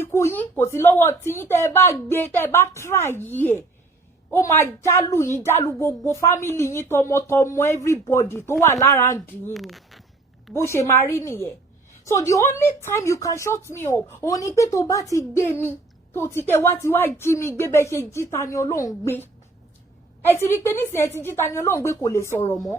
Ikú yín kò sí lọ́wọ́ tiyín tẹ́ bá gbé tẹ́ bá try ẹ̀. Ó máa jálù yín jálù gbogbo family yín tọmọtọmọ everybody tó wà lára ǹdí yín ni bó ṣe máa rí nìyẹn. So the only time you can shut me up òun ni pé tó bá ti gbé mi tó ti tẹ́ wá ti wá jí mi gbé bẹ́ ṣe jí Tani Olohun gbé. Ẹ ti rí pé nísìnyí ẹ ti jí Tani Olohun gbé kò lè sọ̀rọ̀ mọ́.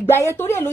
Ìgbà yẹn torí ẹ̀ ló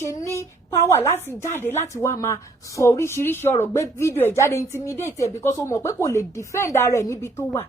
ṣe ní power láti jáde láti wá máa sọ oríṣiríṣi ọ̀rọ̀ gbé fídíò ẹ̀ jáde intimidate ẹ̀ because ó mọ̀ pé kò lè defend ara ẹ̀ níbi tó wà.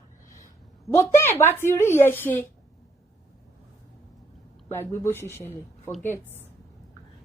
But tẹ́ ẹ̀ bá ti rí ẹ ṣe gbàgbé bó ṣe ṣẹlẹ̀ forget.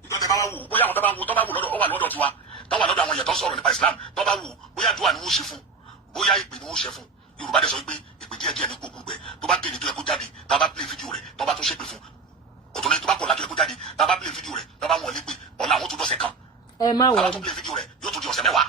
ìjọba tẹ bá wá wù bóyá àwọn tó bá wù lọ́dọ̀ ó wà lọ́dọ̀ tiwa tó wà lọ́dọ̀ àwọn èèyàn tó sọ̀rọ̀ nípa Islam tó bá wù bóyá àdúrà ni wọ́n ṣe fún bóyá ìpè ni wọ́n ṣe fún Yorùbá dẹ̀ sọ pé ìpè díẹ̀ ní gbogbo gbẹ tó bá kéde tó yẹ kó jáde tá a bá play fídíò rẹ̀ tó bá tó ṣépè fún òtún ní tó bá kọ̀ látọ̀ yẹ kó jáde tá a bá play fídíò rẹ̀ tó bá wọn lé pé ọ̀la àwọn tó dọ̀sẹ̀ kan ẹ má wọ̀ tó play fídíò rẹ̀ yóò tó di ọ̀sẹ̀ mẹ́wàá.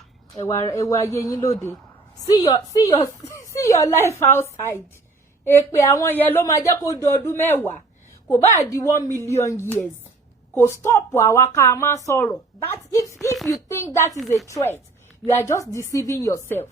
ẹwà ayé yín lóde see your life outside èpè àwọn yẹn ló máa jẹ́ kó di ọdún mẹ́wàá kò bá di 1 million years kò stop àwa ká máa sọ̀rọ̀ that if you think that is a threat you are just deceiving yourself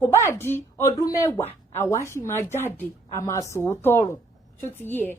kò bá di ọdún mẹ́wàá àwa sì máa jáde a máa sòótọ́ ọ̀rọ̀ ṣó ti yé ẹ.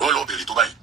ó lọ bèrè tó báyìí.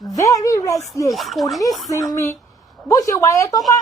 very restless kò ní sinmi bó ṣe wáyé tó bá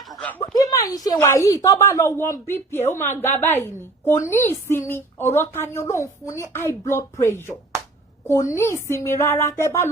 bí màá yín ṣe wà yìí tó bá lọ wọn bp ẹ ó máa ga báyìí ni kò ní ìsinmi ọ̀rọ̀ Tani Olohun fún ní high blood pressure kò ní ìsinmi rárá tẹ́ bá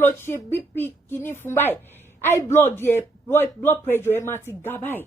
lọ ṣe bp kìíní fún báyìí high blood pressure ẹ máa ti ga báyìí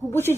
bó ṣe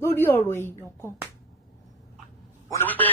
lórí ọ̀rọ̀ èèyàn kan. ó ní wípé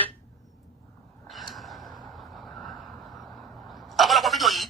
àpọ̀lọpọ̀ fídíò yìí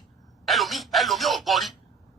ẹlòmíì ò gbọ́ rí.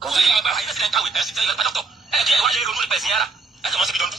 kò sí agbára ilé sílẹ̀ káwé ẹ̀sìn tẹ́lẹ̀ lọ́pẹ́ dọ́kítọ̀ ẹ̀jẹ̀ ìwádìí ronú nípa ẹ̀sìn yàrá ẹ̀sìn wọn síbi dọ́ndú.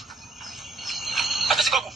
àtẹ̀síkọ́kù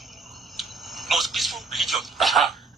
most peaceful religion.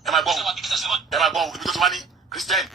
ẹ máa gbọ́ ibi tó ti wá ní Christian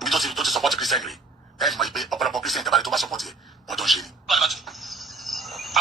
ibi tó ti support Christian rẹ̀ ẹ̀ ẹ̀ mọ̀ pé ọ̀pọ̀lọpọ̀ Christian tẹ̀bálẹ̀ tó bá support ẹ̀ wọ́n jọ ń ṣe ni. àwọn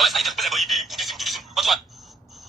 ẹ̀sìn àyíkẹ́ pẹ̀lẹ́ bọ̀ yìí dé Buddhism wọ́n tún wà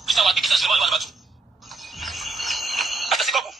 Christian wà bí Christian ṣe wà lọ́wọ́ àtẹ̀síkọ́kù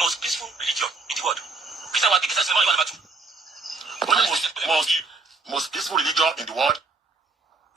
most peaceful religion in the world. Christian wa Christian wa number 2. Only most peaceful religion in the world.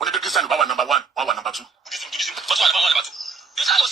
Only the Christian wa number 1, one wa number 2. Buddhism. What's one number 2? Christian was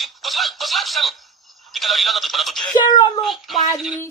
seven.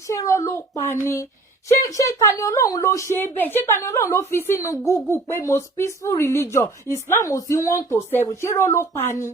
Ṣé ló pa ni? Ṣé Tani Olohun ló ṣe bẹ́ẹ̀? Ṣé Tani Olohun ló fi sínú Google pé most peaceful religion Islam ò sí 1 to 7? Ṣé ló pa ni?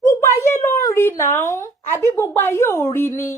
Gbogbo ayé ló ń rí náà, àbí gbogbo ayé ò rí ni?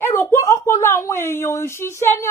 Ẹ rò pé ọpọlọ àwọn èèyàn ò ṣiṣẹ́ ní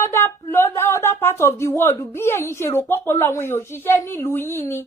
other part of the world bí ẹ̀yin ṣe rò pé ọpọlọ àwọn èèyàn ò ṣiṣẹ́ nílùú yín ni.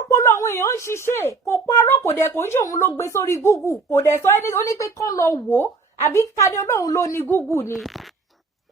Ọpọlọ àwọn èèyàn ń ṣiṣẹ́ kò parọ́ kò dẹ̀ kò ń ṣòun ló gbé sórí Google kò dẹ̀ sọ ẹni ó ní pé kán lọ wò ó àbí Tani Olohun ló ní Google ni.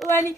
Wọ́n ní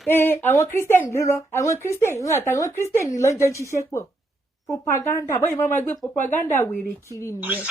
àwọn Christian ló rọ àwọn Christian ìran àtàwọn Christian lọ́jọ́ ń ṣiṣẹ́ pọ̀. Propaganda bóyá máa gbé propaganda wèrè kiri nìyẹn.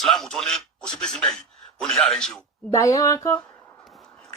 Islam tó ní kò sí bísí bẹ́ẹ̀ yìí ó ní ìyá rẹ̀ ń ṣe o. Gbà yẹn wọn kọ́.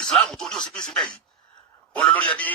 Islam tó ní kò sí bísí bẹ́ẹ̀ yìí olólórí ẹbí.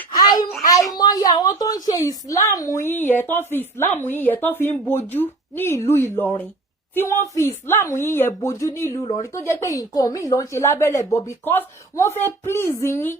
àìmọye àwọn tó ń ṣe Islam yín yẹn tó fi Islam yín yẹn tó fi ń bojú ní ìlú Ìlọrin tí wọ́n fi Islam yín yẹn bojú ní ìlú Ìlọrin tó jẹ́ pé nǹkan míì ló ń ṣe lábẹ́lẹ̀ bọ̀ because wọ́n fẹ́ please yín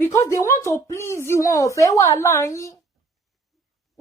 because they want to please you wọn ò fẹ́ wàhálà yín.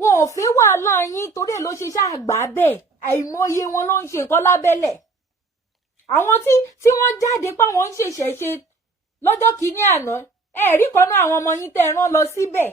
Wọn ò fẹ́ wàhálà yín torí ẹ̀ ló ṣe ṣàgbà bẹ́ẹ̀ àìmọye wọn ló ń ṣe nǹkan lábẹ́lẹ̀. Àwọn tí wọ́n jáde pa wọ́n ń ṣèṣẹ̀ṣe lọ́jọ́ kìíní àná ẹ̀rí kan náà àwọn ọmọ yín tẹ́ rán lọ síbẹ̀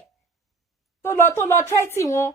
tó lọ tẹ́tì wọn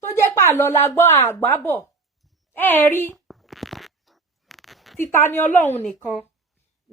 tó jẹ́ pà lọ la gbọ́ àgbábọ̀ ẹ̀rí ti Tani Olohun nìkan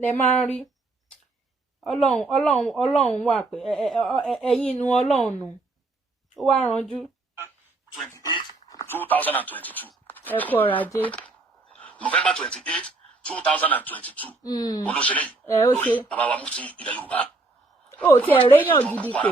lẹ máa ń rí Ọlọ́run wà pé ẹ̀yin inú Ọlọ́run nù ó wá ranjú. 28, 2022. Ẹ kú ọrọ̀ ajé. November 28, 2022. Olóṣèlú yìí. Ó ṣe. Bàbá wa mufti ilẹ̀ Yorùbá. Ó ti ẹ̀rẹ́ yàn gidi pé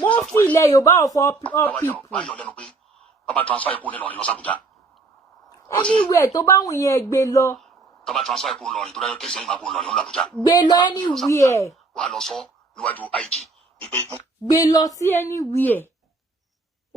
mufti ilẹ̀ Yorùbá of all people. Báyọ̀ lẹ́nu pé bàbá transfer ikú ní Ìlọrin lọ s'Àbújá. Anywhere tó bá wùn yẹn gbé lọ. Bàbá transfer ikú Ìlọrin tó dáyọ̀ kéṣe ìmọ̀ ikú Ìlọrin lọ l'Àbújá. Gbé lọ anywhere. Wà á lọ sọ níwájú IG. Gbé lọ sí anywhere.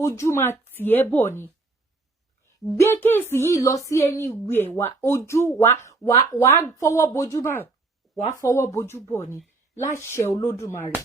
Ojú máa tì ẹ́ bọ̀ ni. Gbé kéèsì yìí lọ sí anywhere wá ojú wá fọwọ́ bojú bá wàá fọwọ́ bojú bọ̀ ni láṣẹ Olódùmarè,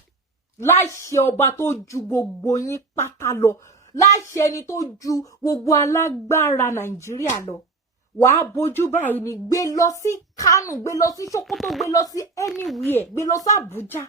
láṣẹ ọba tó ju gbogbo yín pátá lọ, láṣẹ ẹni tó ju gbogbo alágbára Nàìjíríà lọ. Wàá bojú báyìí ni, gbé lọ sí Kánò, gbé lọ sí Sókótó, gbé lọ sí anywhere, gbé lọ sí Àbújá.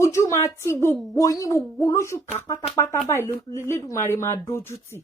Ojú máa ti gbogbo yín, gbogbo olóṣùká pátápátá báyìí l'Elédùmarè máa dojú tì.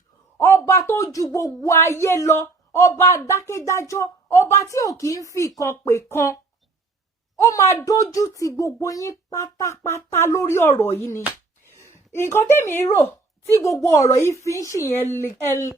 Ọba tó ju gbogbo ayé lọ, ọba dákẹ́dájọ́, ọba tí ò kì í fi kan pè kan. Ó máa dojú tì gbogbo yín pátápátá lórí ọ̀rọ̀ yìí ni. Nǹkan tèmi rò tí gbogbo ọ̀rọ̀ yìí fi ń ṣìyẹn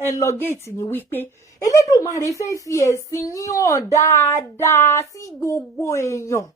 elongate ni wípé Elédùmarè fẹ́ fi ẹ̀sìn yín hàn dáadáa sí gbogbo èèyàn.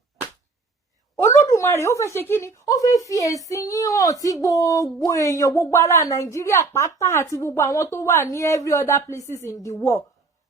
Olódùmarè ó fẹ́ ṣe kí ni? Ó fẹ́ fi ẹ̀sìn yín hàn sí gbogbo èèyàn, gbogbo ará Nàìjíríà pátá àti gbogbo àwọn tó wà ní every other places in the world.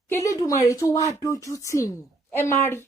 Kí Elédùmarè tó wá dojú tì yín, ẹ máa rí.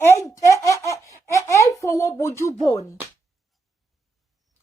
Ẹ fọwọ́ bojú bọ̀ ni.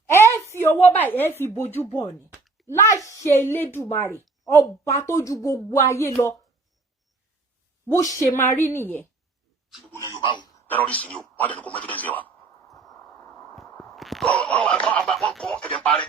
Ẹ fi ọwọ́ báyìí, ẹ fi bojú bọ̀ ni. Láṣẹ Elédùmarè, ọba tó ju gbogbo ayé lọ. Bó ṣe máa rí nìyẹn. tí gbogbo ilẹ̀ Yorùbá terrorist ni o wọ́n dẹ̀ ní kó mọ evidence wa. wọ́n kọ́ ẹ̀dẹ̀ parẹ́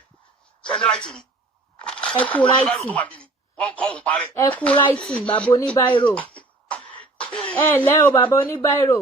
sẹ́ni láìtì ni. Ẹ kú ráìtì. wọ́n kọ́ òun parẹ́. Ẹ kú ráìtì bàbá oníbáírò. Ẹ ǹlẹ́ o bàbá oníbáírò.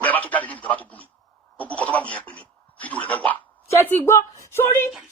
bẹ́ẹ̀ bá tó jáde nínú ìjọba tó bú mi gbogbo kan tó bá wù yẹn pè mí fídíò rẹ̀ mẹ́wàá. Ṣé ti gbọ́?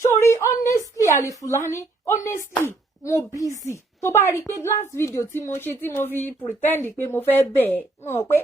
Sórí honestly Alfulani, honestly mo busy. Tó bá rí pé last video tí mo ṣe tí mo fi pretend pé mo fẹ́ bẹ̀ mo mọ̀ pé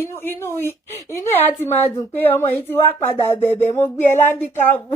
inú ẹ̀ á ti máa dùn pé ọmọ yìí ti wá padà bẹ̀bẹ̀, mo gbé ẹ láńdíkàpù.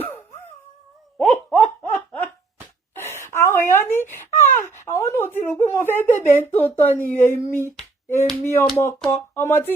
Àwọn èèyàn ní àwọn náà ti rò pé mo fẹ́ bẹ̀bẹ̀ ń tòótọ́ ni èmi ọmọ tí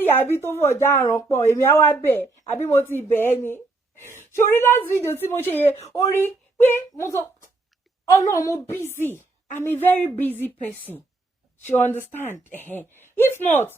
ìyá bí tó fọjá àràn pọ̀, èmi á wá bẹ̀ àbí mo ti bẹ̀ ẹ́ ni. Sórí last video tí mo ṣe yẹ ó rí pé mo sọ Ọlọ́run mo busy. I'm a very busy person. You understand? If not,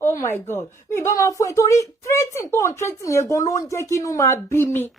oh my God. Mi bá máa fún ẹ torí threatening yẹn gan ló ń jẹ́ kí inú máa bí mi.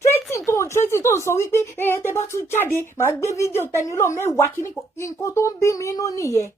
Threatening tó ń sọ wípé tẹ́ bá tún jáde máa gbé fídíò Tani Olohun mẹ́wàá kíní nǹkan tó ń bí mi inú nìyẹn.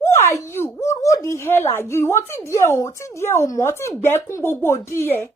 Who are you? Who the hell are you? Ìwọ tí díẹ̀ ò mọ̀ tí gbẹ́kún gbogbo òdì ẹ̀.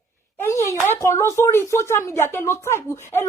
Ẹ̀yin èèyàn ẹ kàn lọ sórí social media kẹ́ lọ type ẹ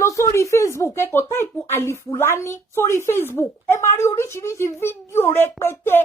lọ sórí Facebook ẹ kàn type Alfulani sórí Facebook. Ẹ máa rí oríṣiríṣi fídíò rẹpẹtẹ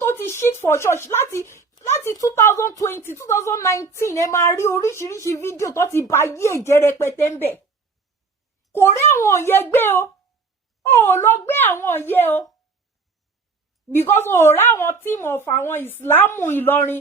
tó ti shit for church láti 2020 2019 ẹ máa rí oríṣiríṣi fídíò tó ti bà yé ẹ̀jẹ̀ rẹpẹtẹ ńbẹ̀. Kò rí àwọn yẹn gbé o. Ó lọ gbé àwọn yẹn o. Because ó rá àwọn team of àwọn Ìsìlámù Ìlọrin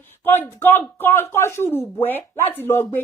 kọ́ ṣùrùbù ẹ́ láti lọ gbé.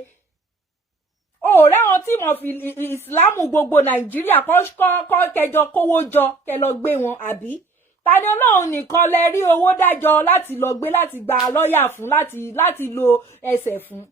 Ó rá àwọn team of Ìsìlámù gbogbo Nàìjíríà kọ́ kẹjọ kówó jọ kẹ lọ gbé wọn àbí. Tani Olohun nìkan lẹ rí owó dájọ́ láti lọ gbé láti gba lọ́yà fún láti lo ẹsẹ̀ fún.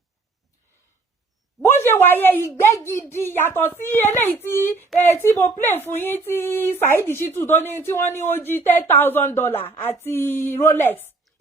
Bó ṣe wáyé ìgbẹ́ gidi yàtọ̀ sí eléyìí tí mo play fún yín tí Saheed Shittu tó ní tí wọ́n ní ó jí $10,000 àti Rolex.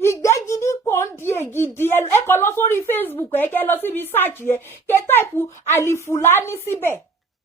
Ìgbẹ́ gidi pọ̀ ń di ègidì ẹ kọ lọ sórí Facebook ẹ kẹ lọ síbi search yẹn kẹ type Alfulani síbẹ̀.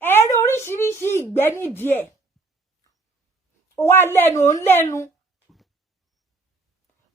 Ẹ rí oríṣiríṣi ìgbẹ́ nídìí ẹ̀. Ó wá lẹ́nu.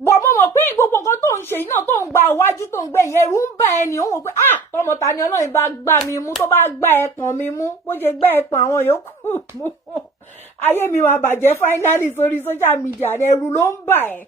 Bọ̀ mo mọ̀ pé gbogbo nǹkan tó ń ṣe iná tó ń gba iwájú tó ń gbé yẹn ẹ̀rù ń bà ẹni òun pé tọmọ Tani Olohun bá gbá mi mú tó bá gbá ẹpọ̀n mi mú bó ṣe gbá ẹpọ̀n àwọn yòókù mú ayé mi máa bàjẹ́ finally sórí social media ni ẹ̀rù ló ń bà ẹ́.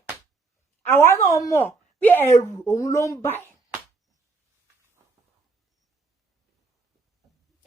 Àwa náà mọ̀ pé ẹ̀rù òun ló ń bà ẹ́.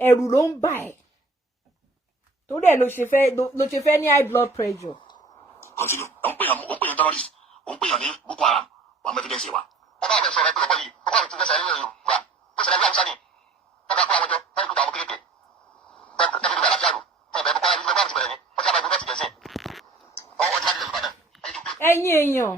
Ẹ̀rù ló ń bà ẹ́. Torí ẹ̀ ló ṣe fẹ́ ní high blood pressure. Continue. Ó ń pè yàn terrorist. Ó ń pè yàn ní Boko Haram. Wà á mọ evidence wa. Ọba àbẹ̀ sọ̀rọ̀ ẹgbẹ́ ọkọ yìí. Ọba àbẹ̀ tún fẹsẹ̀ nílẹ̀ Yorùbá. Ó ṣẹlẹ̀ bí Haúsá ni. Ọba kó àwọn ọjọ́. Bẹ́ẹ̀ni kó àwọn kéékèèké. Tẹ́lifí ìgbà àlàáfíà lò. Ọbẹ̀ Boko Haram ti bẹ̀rẹ̀ ni. Ọjà àbẹ̀ gbọ́dọ̀ ti gẹ̀ẹ́sì. Ọjà àbẹ̀ Ìbàdàn. Ẹ̀yin èèyàn,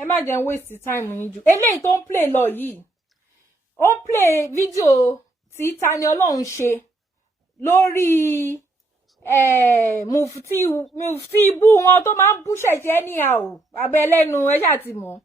ẹ má jẹ́ waste time yín jù. Eléyìí tó ń play lọ yìí. Ó ń play fídíò tí Tani Olohun ṣe lórí mufti ibú wọn tó máa ń bú ṣẹ̀ṣẹ̀ ní àwò abẹ́lẹ́nu ẹ ṣáà ti mọ̀.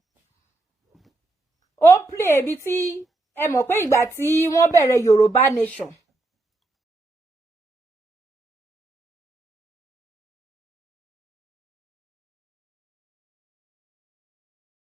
Ó play ibi tí ẹ mọ̀ pé ìgbà tí wọ́n bẹ̀rẹ̀ Yorùbá nation